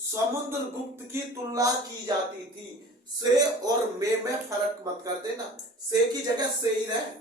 समुद्रगुप्त की तुलना की जाती थी। से और में फर्क मत कर देना, से की जगह से ही रहे,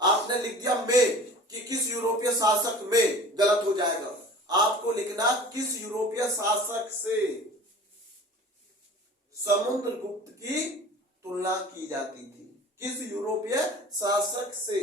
आपने लिख दिया में कि किस यूरोपीय शासक में, गलत हो जाएगा, आपको लिखना किस यूरोपीय शासक से समुद्रगुप्त की तुलना की जाती थी, किस यूरोपीय शासक से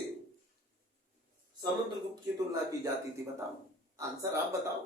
समुद्रगुप्त की तुलना की जाती थी, बताओ आंसर, आप बताओ।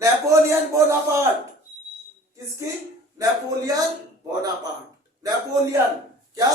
नेपोलियन बोनापार्ट, किसकी, नेपोलियन बोनापार्ट, नेपोलियन, क्या,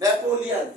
नेपोलियन।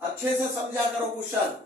अच्छे से समझा करो क्वेश्चन,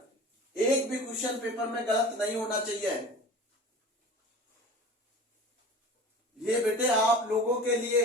एक भी क्वेश्चन पेपर में गलत नहीं होना चाहिए। ये बेटे आप लोगों के लिए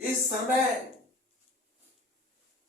इस समय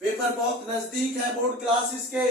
पेपर बहुत नजदीक है, बोर्ड क्लासेस के,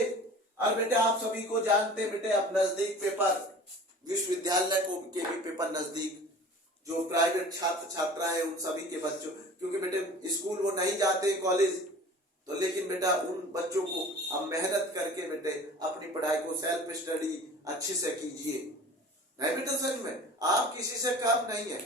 और बेटे आप सभी को जानते बेटे, अब नजदीक पेपर, विश्वविद्यालय को के भी पेपर नजदीक, जो प्राइवेट छात्र छात्रा है उन सभी के बच्चों, क्योंकि बेटे स्कूल वो नहीं जाते, कॉलेज, तो लेकिन बेटा उन बच्चों को अब मेहनत करके बेटे अपनी पढ़ाई को सेल्फ स्टडी अच्छे से कीजिए। नहीं बेटा सच में आप किसी से कम नहीं है,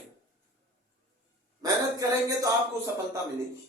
मेहनत करेंगे तो आपको सफलता मिलेगी।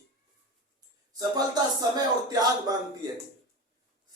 सफलता समय और त्याग मांगती है,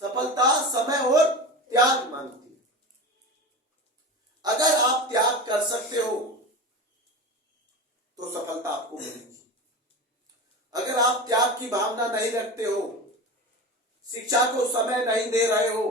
सफलता समय और त्याग मांगती है। अगर आप त्याग कर सकते हो तो सफलता आपको मिलेगी। अगर आप त्याग की भावना नहीं रखते हो, शिक्षा को समय नहीं दे रहे हो,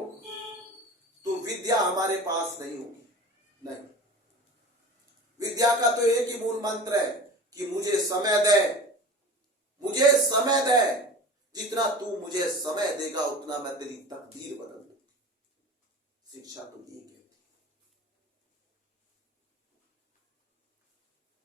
तो विद्या हमारे पास नहीं होगी। नहीं। विद्या का तो एक ही मूल मंत्र है कि मुझे समय दे, मुझे समय दे, जितना तू मुझे समय देगा उतना मैं तेरी तकदीर बदल दूंगा। शिक्षा तो ये कहती,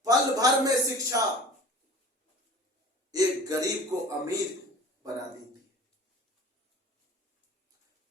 पल भर में शिक्षा एक गरीब को अमीर बना देती है।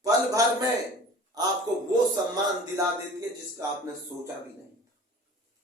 पल भर में आपको वो सम्मान दिला देती है जिसका आपने सोचा भी नहीं।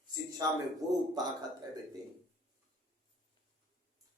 शिक्षा में वो ताकत है बेटे।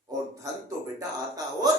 और धन तो बेटा आता और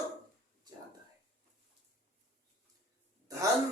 जाता है, धन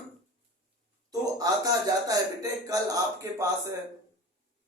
तो आता जाता है बेटे। कल आपके पास है,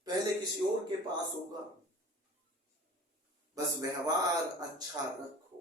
पहले किसी और के पास होगा। बस व्यवहार अच्छा रखो,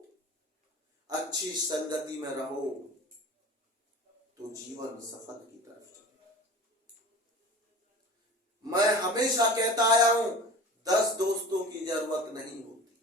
अच्छी संगति में रहो तो जीवन सफल की तरफ चले। मैं हमेशा कहता आया हूं 10 दोस्तों की जरूरत नहीं होती,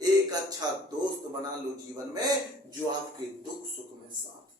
एक अच्छा दोस्त बना लो जीवन में जो आपके दुख सुख में साथ दे,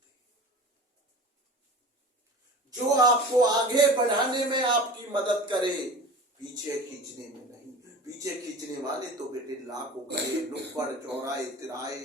जो आपको आगे बढ़ाने में आपकी मदद करे, पीछे खींचने में नहीं। पीछे खींचने वाले तो बेटे लाखों खड़े, नुक्कड़ चौराहे तिराहे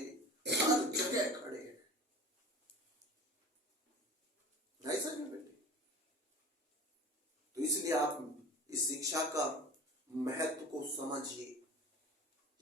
हर जगह खड़े हैं, नहीं सर बेटे। तो इसलिए आप इस शिक्षा का महत्व को समझिए।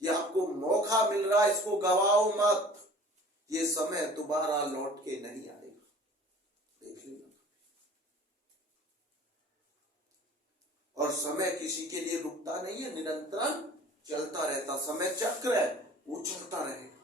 ये आपको मौका मिल रहा है, इसको गवाओ मत। ये समय दोबारा लौट के नहीं आएगा, देख लेना। और समय किसी के लिए रुकता नहीं है, निरंतर चलता रहता। समय चक्र है, वो चलता रहेगा।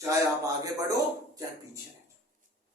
चाहे आप आगे बढ़ो चाहे पीछे रह जाओ,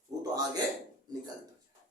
वो तो आगे निकलता जाएगा।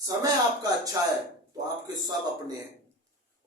समय आपका अच्छा है तो आपके सब अपने हैं,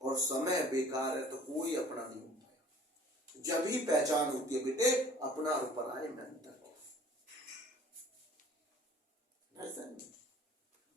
और समय बेकार है तो कोई अपना नहीं होता है। जब ही पहचान होती है बेटे अपना और पराये में अंतर।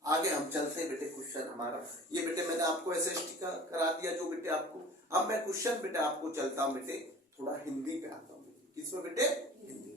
आगे हम चलते हैं बेटे। क्वेश्चन हमारा ये बेटे मैंने आपको एसएसटी का करा दिया जो बेटे आपको। अब मैं क्वेश्चन बेटे आपको चलता हूं बेटे, थोड़ा हिंदी पे आता हूं। किसमें बेटे? हिंदी।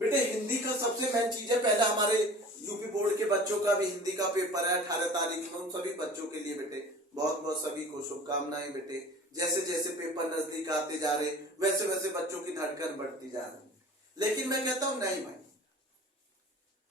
बेटे हिंदी का सबसे मेन चीज है, पहला हमारे यूपी बोर्ड के बच्चों का भी हिंदी का पेपर है 18 तारीख में। उन सभी बच्चों के लिए बेटे बहुत बहुत सभी को शुभकामनाएं बेटे। जैसे जैसे पेपर नजदीक आते जा रहे वैसे वैसे बच्चों की धड़कन बढ़ती जा रही। लेकिन मैं कहता हूं नहीं भाई,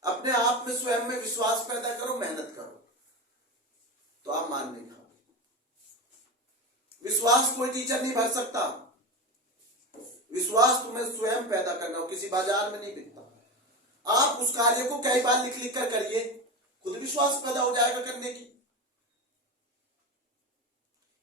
अपने आप में स्वयं में विश्वास पैदा करो, मेहनत करो तो आप मान नहीं खाओगे। विश्वास कोई टीचर नहीं भर सकता। विश्वास तुम्हें स्वयं पैदा करना हो, किसी बाजार में नहीं बिकता। आप उस कार्य को कई बार लिख लिख कर करिए, खुद विश्वास पैदा हो जाएगा करने की।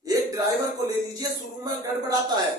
एक ड्राइवर को ले लीजिए, शुरू में गड़बड़ाता है,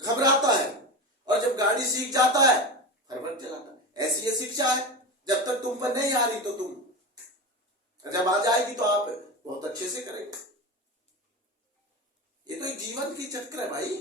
घबराता है, और जब गाड़ी सीख जाता है फरफट चलाता है। ऐसी ये शिक्षा है, जब तक तुम पर नहीं आ रही तो तुम, जब आ जाएगी तो आप बहुत अच्छे से करेंगे। ये तो एक जीवन की चक्र है भाई।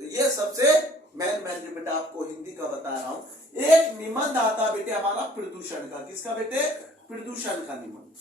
तो ये सबसे मैं बेटा आपको हिंदी का बता रहा हूं। एक निबंध आता बेटे हमारा प्रदूषण का। किसका बेटे? प्रदूषण का निबंध।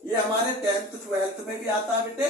ये हमारे 10th 12th में भी आता है बेटे।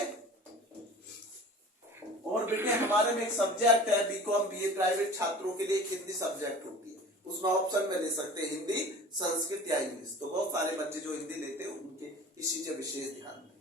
और बेटे हमारे में एक सब्जेक्ट है बीकॉम बीए प्राइवेट छात्रों के लिए, एक हिंदी सब्जेक्ट होती है। उसमें ऑप्शन में ले सकते हैं हिंदी, संस्कृत या इंग्लिश। तो बहुत सारे बच्चे जो हिंदी लेते हैं उनके इस चीज पर विशेष ध्यान दें।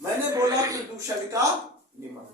मैंने बोला प्रदूषण का निबंध।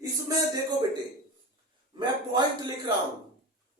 इसमें देखो बेटे मैं पॉइंट लिख रहा हूं,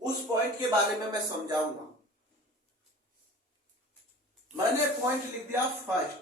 उस पॉइंट के बारे में मैं समझाऊंगा। मैंने पॉइंट लिख दिया फर्स्ट,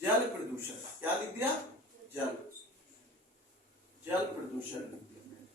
जल प्रदूषण। क्या लिख दिया? जल प्रदूषण लिख दिया।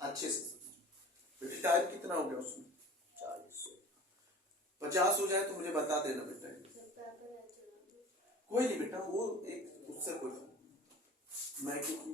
अच्छे से बेटे टाइम कितना हो गया उसमें? 40। 50 हो जाए तो मुझे बता देना बेटा। कोई नहीं बेटा, वो एक उससे कोई मैं क्योंकि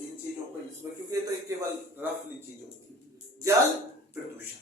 इन चीजों पर इसमें, क्योंकि ये तो एक केवल रफली चीज होती है। जल प्रदूषण,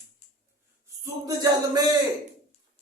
शुद्ध जल में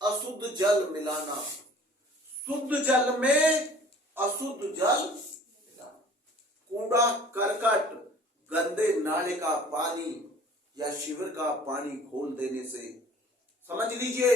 अशुद्ध जल मिलाना, शुद्ध जल में अशुद्ध जल मिलाना, कूड़ा करकट, गंदे नाले का पानी या शिविर का पानी खोल देने से समझ लीजिए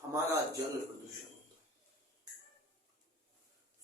हमारा जल प्रदूषण।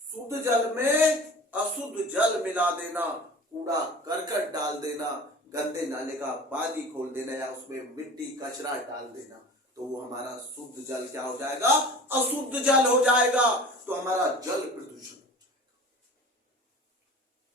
शुद्ध जल में अशुद्ध जल मिला देना, कूड़ा करकट डाल देना गंदे नाले का पानी खोल देना या उसमें मिट्टी कचरा डाल देना, तो वो हमारा शुद्ध जल क्या हो जाएगा? अशुद्ध जल हो जाएगा। तो हमारा जल प्रदूषण।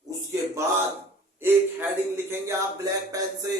उसके बाद एक हेडिंग लिखेंगे आप ब्लैक पेन से,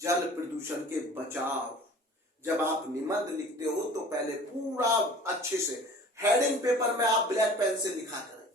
जल प्रदूषण के बचाव। जब आप निबंध लिखते हो तो पहले पूरा अच्छे से हेडिंग पेपर में आप ब्लैक पेन से लिखा करें,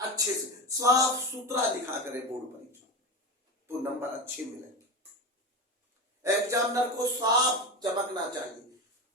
अच्छे से साफ सुथरा लिखा करें बोर्ड परीक्षा, तो नंबर अच्छे मिलेंगे। एग्जामिनर को साफ चमकना चाहिए,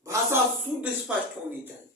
भाषा शुद्ध स्पष्ट होनी चाहिए,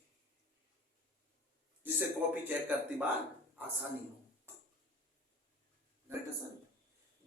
जिससे कॉपी चेक करती बार आसानी हो।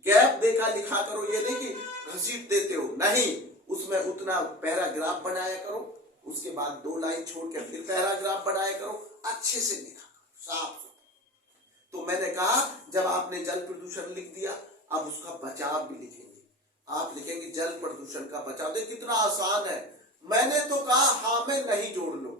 गैप देखा लिखा करो, ये नहीं कि घसीट देते हो, नहीं, उसमें उतना पैराग्राफ बनाया करो, उसके बाद 2 लाइन छोड़ के फिर पैराग्राफ बनाया करो, अच्छे से लिखा करो, साफ सुथरा। तो मैंने कहा जब आपने जल प्रदूषण लिख दिया, अब उसका बचाव भी लिखेंगे। आप लिखेंगे जल प्रदूषण का बचाव। देखिए कितना आसान है। मैंने तो कहा हाँ में नहीं जोड़ लो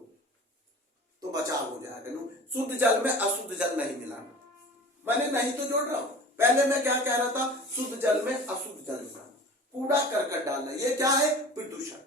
तो बचाव हो जाएगा। शुद्ध जल में अशुद्ध जल नहीं मिलाना, मैंने नहीं तो जोड़ रहा हूं। पहले मैं क्या कह रहा था? शुद्ध जल में अशुद्ध जल मिलाना, कूड़ा करकट डालना, ये क्या है? प्रदूषण।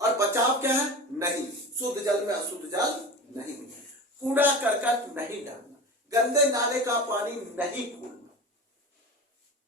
और बचाव क्या है? नहीं, शुद्ध जल में अशुद्ध जल नहीं मिलाना, कूड़ा करकट नहीं डालना, गंदे नाले का पानी नहीं खोलना,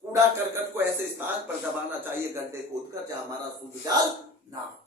कूड़ा करकट को ऐसे स्थान पर दबाना चाहिए गड्ढे खोदकर जहां हमारा शुद्ध जल ना हो।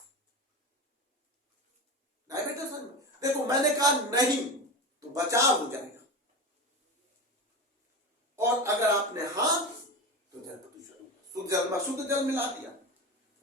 नहीं बेटा सर, देखो मैंने कहा नहीं तो बचाव हो जाएगा, और अगर आपने हाँ तो जल प्रदूषण। शुद्ध जल में शुद्ध जल मिला दिया,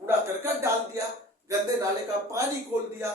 कूड़ा करकट डाल दिया, गंदे नाले का पानी खोल दिया,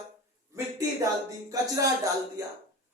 मिट्टी डाल दी, कचरा डाल दिया।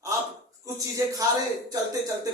आप कुछ चीजें खा रहे, चलते चलते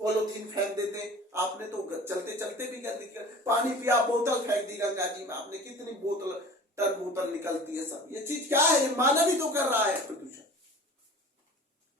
पॉलीथीन फेंक देते, आपने तो चलते चलते भी गंदगी पानी पिया, बोतल फेंक दी गंगा जी में, आपने कितनी बोतल टन बोतल निकलती है सब। ये चीज क्या है? ये मानव ही तो कर रहा है प्रदूषण।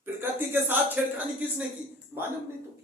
प्रकृति के साथ छेड़खानी किसने की? मानव ने तो की।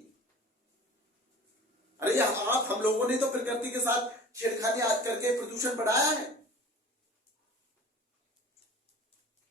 अरे आप हम लोगों ने तो प्रकृति के साथ छेड़खानी आज करके प्रदूषण बढ़ाया है,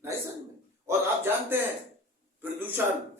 नहीं समझ में। और आप जानते हैं प्रदूषण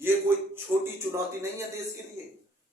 ये कोई छोटी चुनौती नहीं है देश के लिए,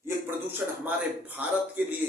ये प्रदूषण हमारे भारत के लिए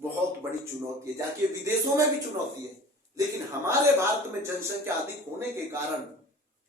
बहुत बड़ी चुनौती है। जाके विदेशों में भी चुनौती है, लेकिन हमारे भारत में जनसंख्या अधिक होने के कारण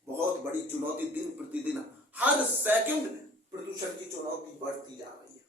बहुत बड़ी चुनौती, दिन प्रतिदिन हर सेकंड प्रदूषण की चुनौती बढ़ती जा रही है।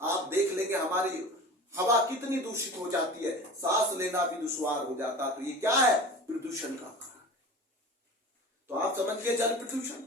आप देख लेंगे हमारी हवा कितनी दूषित हो जाती है, सांस लेना भी दुश्वार हो जाता, तो ये क्या है? प्रदूषण का कारण। तो आप समझ गए जल प्रदूषण।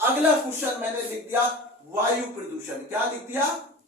अगला क्वेश्चन मैंने लिख दिया वायु प्रदूषण। क्या लिख दिया?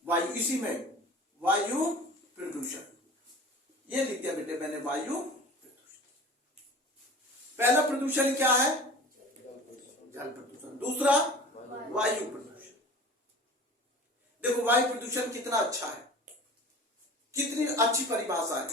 वायु, इसी में वायु प्रदूषण ये लिख दिया बेटे मैंने, वायु प्रदूषण। पहला प्रदूषण क्या है? जल प्रदूषण। दूसरा वायु प्रदूषण। देखो वायु प्रदूषण कितना अच्छा है, कितनी अच्छी परिभाषा है।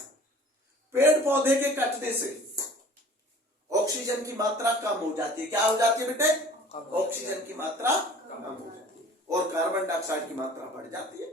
पेड़ पौधे के कटने से ऑक्सीजन की मात्रा कम हो जाती है। क्या हो जाती है बेटे? ऑक्सीजन की मात्रा कम हो जाती है और कार्बन डाइऑक्साइड की मात्रा बढ़ जाती है।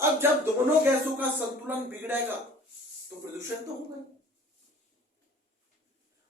अब जब दोनों गैसों का संतुलन बिगड़ेगा तो प्रदूषण तो होगा।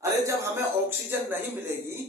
अरे जब हमें ऑक्सीजन नहीं मिलेगी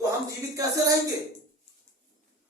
तो हम जीवित कैसे रहेंगे?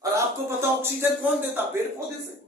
और आपको पता ऑक्सीजन कौन देता? पेड़ पौधे से।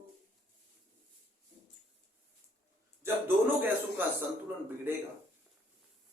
जब दोनों गैसों का संतुलन बिगड़ेगा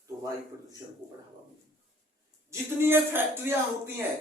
तो वायु प्रदूषण को बढ़ावा मिलेगा। जितनी ये फैक्ट्रियां होती हैं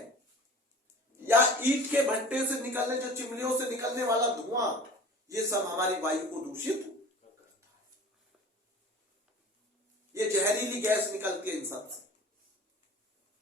या ईंट के भट्टे से निकलने, जो चिमनियों से निकलने वाला धुआं, ये सब हमारी वायु को दूषित करता है। ये जहरीली गैस निकलती है इन सब से,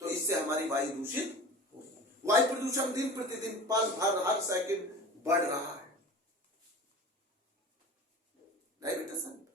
तो इससे हमारी वायु दूषित होती है। वायु प्रदूषण दिन प्रतिदिन पल भर हर सेकंड बढ़ रहा है, नहीं बेटा सर?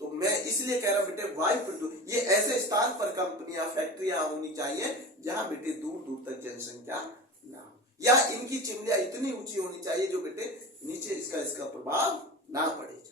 तो मैं इसलिए कह रहा हूं बेटे वायु प्रदूषण, ये ऐसे स्थान पर कंपनियां फैक्ट्रियां होनी चाहिए जहां बेटे दूर दूर तक जनसंख्या ना हो, या इनकी चिमनियां इतनी ऊंची होनी चाहिए जो बेटे नीचे इसका प्रभाव ना पड़े।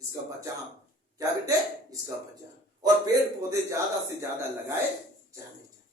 इसका बचाव क्या बेटे? इसका बचाव। और पेड़ पौधे ज्यादा से ज्यादा लगाए जाने चाहिए।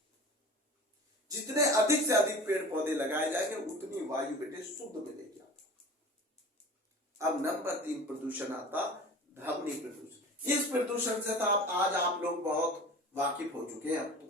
जितने अधिक से अधिक पेड़ पौधे लगाए जाएंगे उतनी वायु बेटे शुद्ध मिलेगी। अब नंबर 3 प्रदूषण आता ध्वनि प्रदूषण। इस प्रदूषण से तो आप लोग बहुत वाकिफ हो चुके हैं अब तो,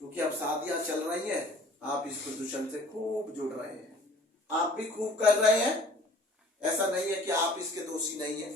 क्योंकि अब शादियां चल रही हैं आप इस प्रदूषण से खूब जुड़ रहे हैं, आप भी खूब कर रहे हैं। ऐसा नहीं है कि आप इसके दोषी नहीं है,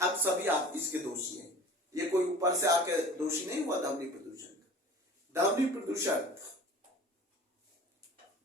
हम सभी आप इसके दोषी हैं। ये कोई ऊपर से आके दोषी नहीं हुआ ध्वनि प्रदूषण। ध्वनि प्रदूषण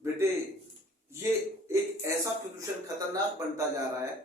बेटे ये एक ऐसा प्रदूषण खतरनाक बनता जा रहा है।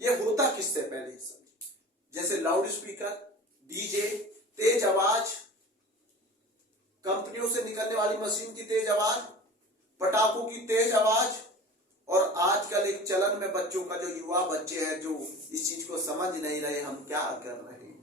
ये होता किससे पहले सब, जैसे लाउड स्पीकर, डीजे, तेज आवाज, कंपनियों से निकलने वाली मशीन की तेज आवाज, पटाखों की तेज आवाज, और आजकल एक चलन में बच्चों का, जो युवा बच्चे हैं जो इस चीज को समझ नहीं रहे हम क्या कर रहे हैं,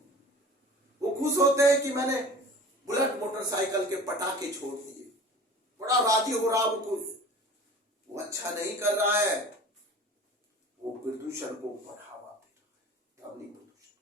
वो खुश होते हैं कि मैंने बुलेट मोटरसाइकिल के पटाखे छोड़ दिए, बड़ा राजी हो रहा वो खुश। वो अच्छा नहीं कर रहा है, वो प्रदूषण को बढ़ावा दे रहा है, ध्वनि प्रदूषण।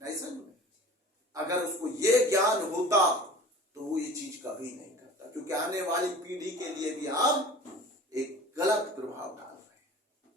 नहीं समझ, अगर उसको ये ज्ञान होता तो वो ये चीज कभी नहीं करता, क्योंकि आने वाली पीढ़ी के लिए भी हम एक गलत प्रभाव डाल रहे हैं।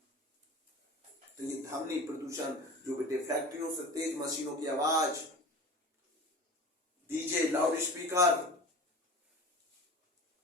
तो ये ध्वनि प्रदूषण जो बेटे फैक्ट्रियों से तेज मशीनों की आवाज, डीजे, लाउड स्पीकर,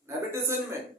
ना बेटे समझ में।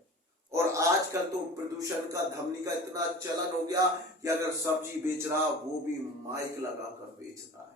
और आजकल तो प्रदूषण का, ध्वनि का इतना चलन हो गया कि अगर सब्जी बेच रहा वो भी माइक लगाकर बेचता है।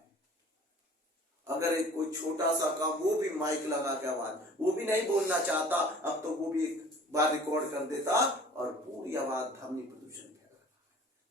अगर एक कोई छोटा सा काम, वो भी माइक लगा के आवाज, वो भी नहीं बोलना चाहता, अब तो वो भी एक बार रिकॉर्ड कर देता और पूरी आवाज ध्वनि प्रदूषण कर रहा है।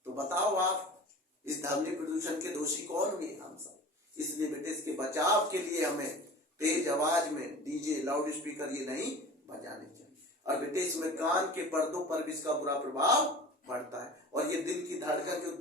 तो बताओ आप इस ध्वनि प्रदूषण के दोषी कौन हुए? हम सब। इसलिए बेटे इसके बचाव के लिए हमें तेज आवाज में डीजे, लाउड स्पीकर ये नहीं बजाने चाहिए। और बेटे इसमें कान के पर्दों पर भी इसका बुरा प्रभाव पड़ता है। और ये दिल की धड़कन, जो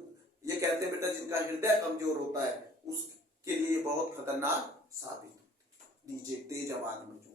ये कहते हैं बेटा जिनका हृदय कमजोर होता है उसके लिए बहुत खतरनाक साबित होती है डीजे, तेज आवाज में जो।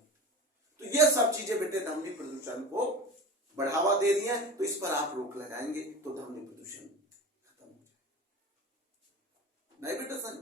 तो ये सब चीजें बेटे ध्वनि प्रदूषण को बढ़ावा दे रही है। तो इस पर आप रोक लगाएंगे तो ध्वनि प्रदूषण खत्म हो जाए। नहीं बेटा सर,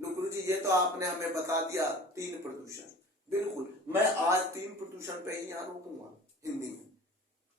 नुकुरु जी ये तो आपने हमें बता दिया 3 प्रदूषण। बिल्कुल, मैं आज 3 प्रदूषण पे ही यहाँ रोकूंगा हिंदी में।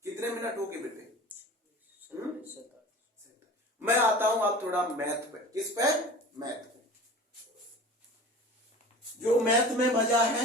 कितने मिनट हो गए बेटे? मैं आता हूं आप थोड़ा मैथ पे। किस पे? मैथ पे। जो मैथ में मजा है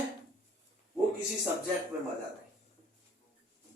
वो किसी सब्जेक्ट में मजा नहीं।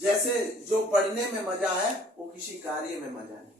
जैसे जो पढ़ने में मजा है वो किसी कार्य में मजा नहीं।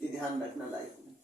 ये ध्यान रखना लाइफ में।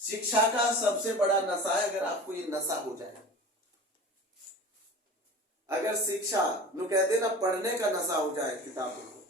शिक्षा का सबसे बड़ा नशा है, अगर आपको ये नशा हो जाए, अगर शिक्षा नु कहते ना पढ़ने का नशा हो जाए किताबों को,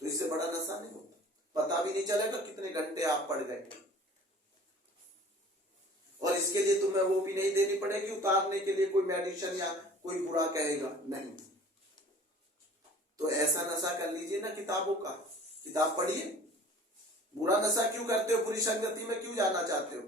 तो इससे बड़ा नशा नहीं होता। पता भी नहीं चलेगा कितने घंटे आप पढ़ गए। और इसके लिए तुम्हें वो भी नहीं देनी पड़ेगी, उतारने के लिए कोई मेडिसिन या कोई बुरा कहेगा नहीं। तो ऐसा नशा कर लीजिए ना किताबों का, किताब पढ़िए। बुरा नशा क्यों करते हो? बुरी संगति में क्यों जाना चाहते हो?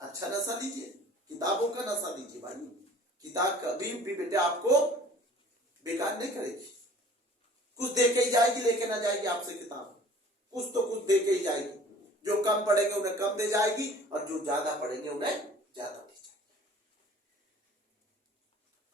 अच्छा नशा लीजिए, किताबों का नशा लीजिए भाई। किताब कभी भी बेटे आपको बेकार नहीं करेगी। कुछ दे के ही जाएगी, लेके ना जाएगी आपसे किताब। कुछ तो कुछ दे के ही जाएगी। जो कम पढ़ेंगे उन्हें कम दे जाएगी, और जो ज्यादा पढ़ेंगे उन्हें ज्यादा दे जाएगी।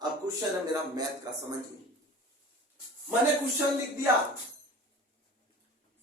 अब क्वेश्चन है मेरा मैथ का, समझिए। मैंने क्वेश्चन लिख दिया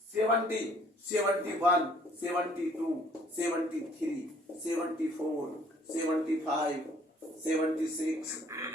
70, 71, 72, 73, 74, 75, 76,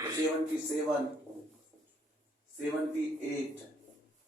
77, 78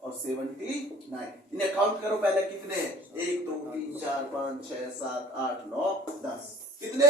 और 79। इन्हें काउंट करो पहले कितने हैं? 1 2 3 4 5 6 7 8 9 10। कितने?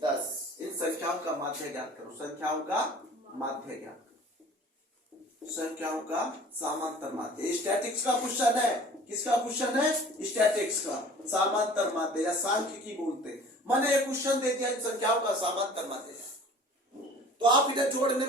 10। इन संख्याओं का माध्य ज्ञात करो। संख्याओं का माध्य ज्ञात करो। संख्याओं का समांतर माध्य। स्टैटिक्स का क्वेश्चन है। किसका क्वेश्चन है? स्टैटिक्स का। समांतर माध्य या सांख्यिकी बोलते हैं। मैंने एक क्वेश्चन दे दिया इन संख्याओं का समांतर माध्य, तो आप इन्हें जोड़ने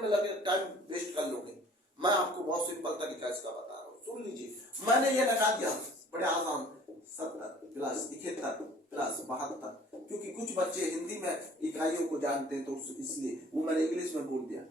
में लगे टाइम वेस्ट कर लोगे। मैं आपको बहुत सिंपल तरीका इसका बता रहा हूँ, सुन लीजिए। मैंने ये लगा दिया बड़े आसान, 70 प्लस 71 प्लस 72, क्योंकि कुछ बच्चे हिंदी में इकाइयों को जानते हैं तो इसलिए वो मैंने इंग्लिश में बोल दिया।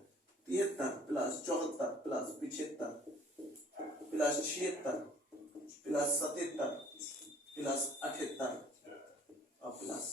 73 plus 74 plus 75 plus 76 plus 77 plus 78 और प्लस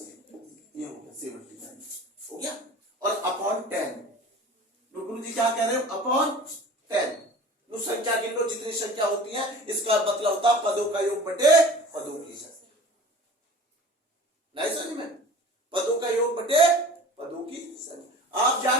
ये हो गया 79 हो गया। और अपॉन 10, गुरु जी क्या कह रहे हो? अपॉन 10। तो संख्या गिन लो, जितनी संख्या होती है इसका मतलब होता है पदों का योग बटे पदों की संख्या। नहीं समझ में? पदों का योग बटे पदों की संख्या।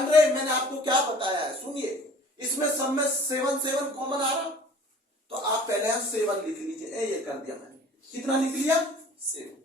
ध्यान रहे, मैंने आपको क्या बताया है, सुनिए। इसमें सब में 7 कॉमन आ रहा, तो आप पहले यहां 7 लिख लीजिए। ये कर दिया मैंने, कितना लिख लिया 7।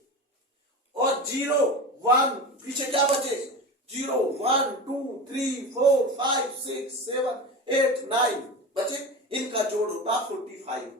और 0 1 पीछे क्या बचे, 0 1 2 3 4 5 6 7 8 9 बचे, इनका जोड़ होता 45।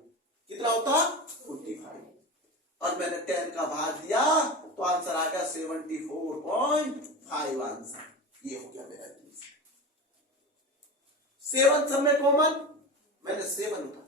कितना होता 45। और मैंने 10 का भाग दिया तो आंसर आ गया 74.5 आंसर। ये हो गया मेरा 7 सब में कॉमन, मैंने 7 उठा दिया।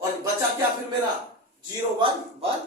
और बचा क्या फिर मेरा 0 1 1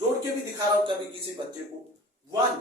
जोड़ के भी दिखा रहा हूं कभी किसी बच्चे को, 1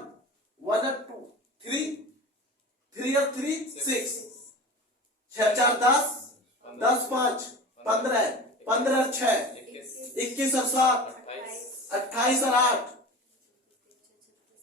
1 और 2 3 3 और 3 6 6 4 10 10 5 15 15 और 6 21 और 7 28 और 8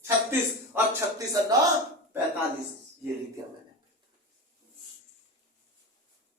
36 और 36 और 9 45। ये लिख दिया मैंने।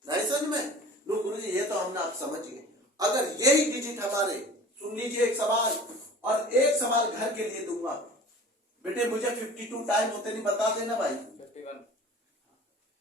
नहीं समझ में? लो गुरु जी ये तो हमने आप समझ गए। अगर यही डिजिट हमारे, सुन लीजिए एक सवाल, और एक सवाल घर के लिए दूंगा बेटे, मुझे 52 टाइम होते नहीं बता देना भाई, 51।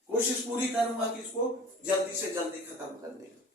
कोशिश पूरी करूंगा कि इसको जल्दी से जल्दी खत्म करने की।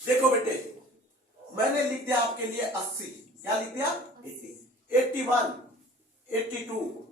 देखो बेटे, मैंने लिख दिया आपके लिए 80। क्या लिख दिया 80, 81 82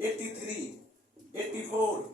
83 84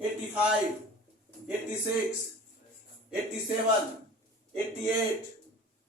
85 86 87 88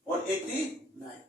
और 89।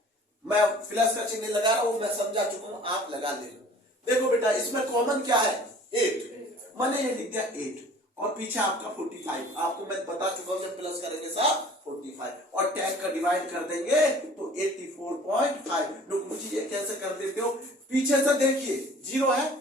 मैं प्लस का चिन्ह लगा रहा हूं, मैं समझा चुका हूं, आप लगा ले। देखो बेटा इसमें कॉमन क्या है 8, मैंने ये लिख दिया 8 और पीछे आपका 45। आपको मैं बता चुका हूं जब प्लस करेंगे साहब 45 और 10 का डिवाइड कर देंगे तो 84.5। लोग मुझे ये कैसे कर देते हो, पीछे से देखिए 0 है,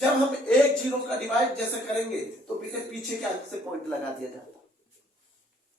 जब हम एक 0 का डिवाइड जैसे करेंगे तो पीछे के अंक से पॉइंट लगा दिया जाता।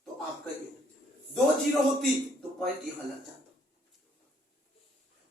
तो आपका ये 2 0 होती तो पॉइंट यहां लग जाता,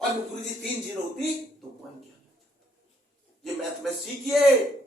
और गुरु जी 3 0 होती तो पॉइंट यहां लग जाता। ये मैथ में सीखिए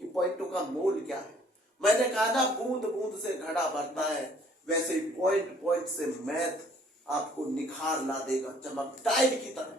कि पॉइंटों का मोल क्या है। मैंने कहा ना बूंद बूंद से घड़ा भरता है, वैसे ही पॉइंट पॉइंट से मैथ आपको निखार ला देगा, चमक टाइट की तरह।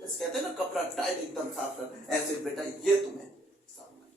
जैसे कहते हैं ना कपड़ा टाइट एकदम साफ कर, ऐसे बेटा ये तुम्हें साफ कर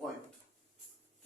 पॉइंट।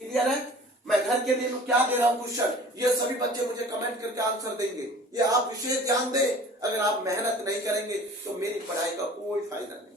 क्लियर है? मैं घर के लिए क्या दे रहा हूं क्वेश्चन, ये सभी बच्चे मुझे कमेंट करके आंसर देंगे। ये आप विशेष ध्यान दें, अगर आप मेहनत नहीं करेंगे तो मेरी पढ़ाई का कोई फायदा नहीं,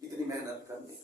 इतनी मेहनत करनी।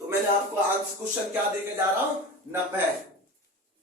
तो मैंने आपको आंसर क्वेश्चन क्या देके जा रहा हूं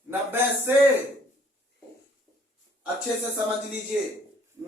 90 से अच्छे से समझ लीजिए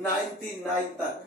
99 तक।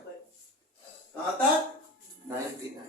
कहां तक 99।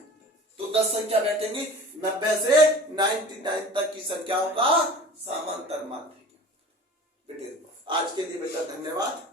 तो 10 संख्या बैठेंगी, 90 से 99 तक की संख्याओं का समांतर माध्य। बेटे आज के लिए बेटा धन्यवाद।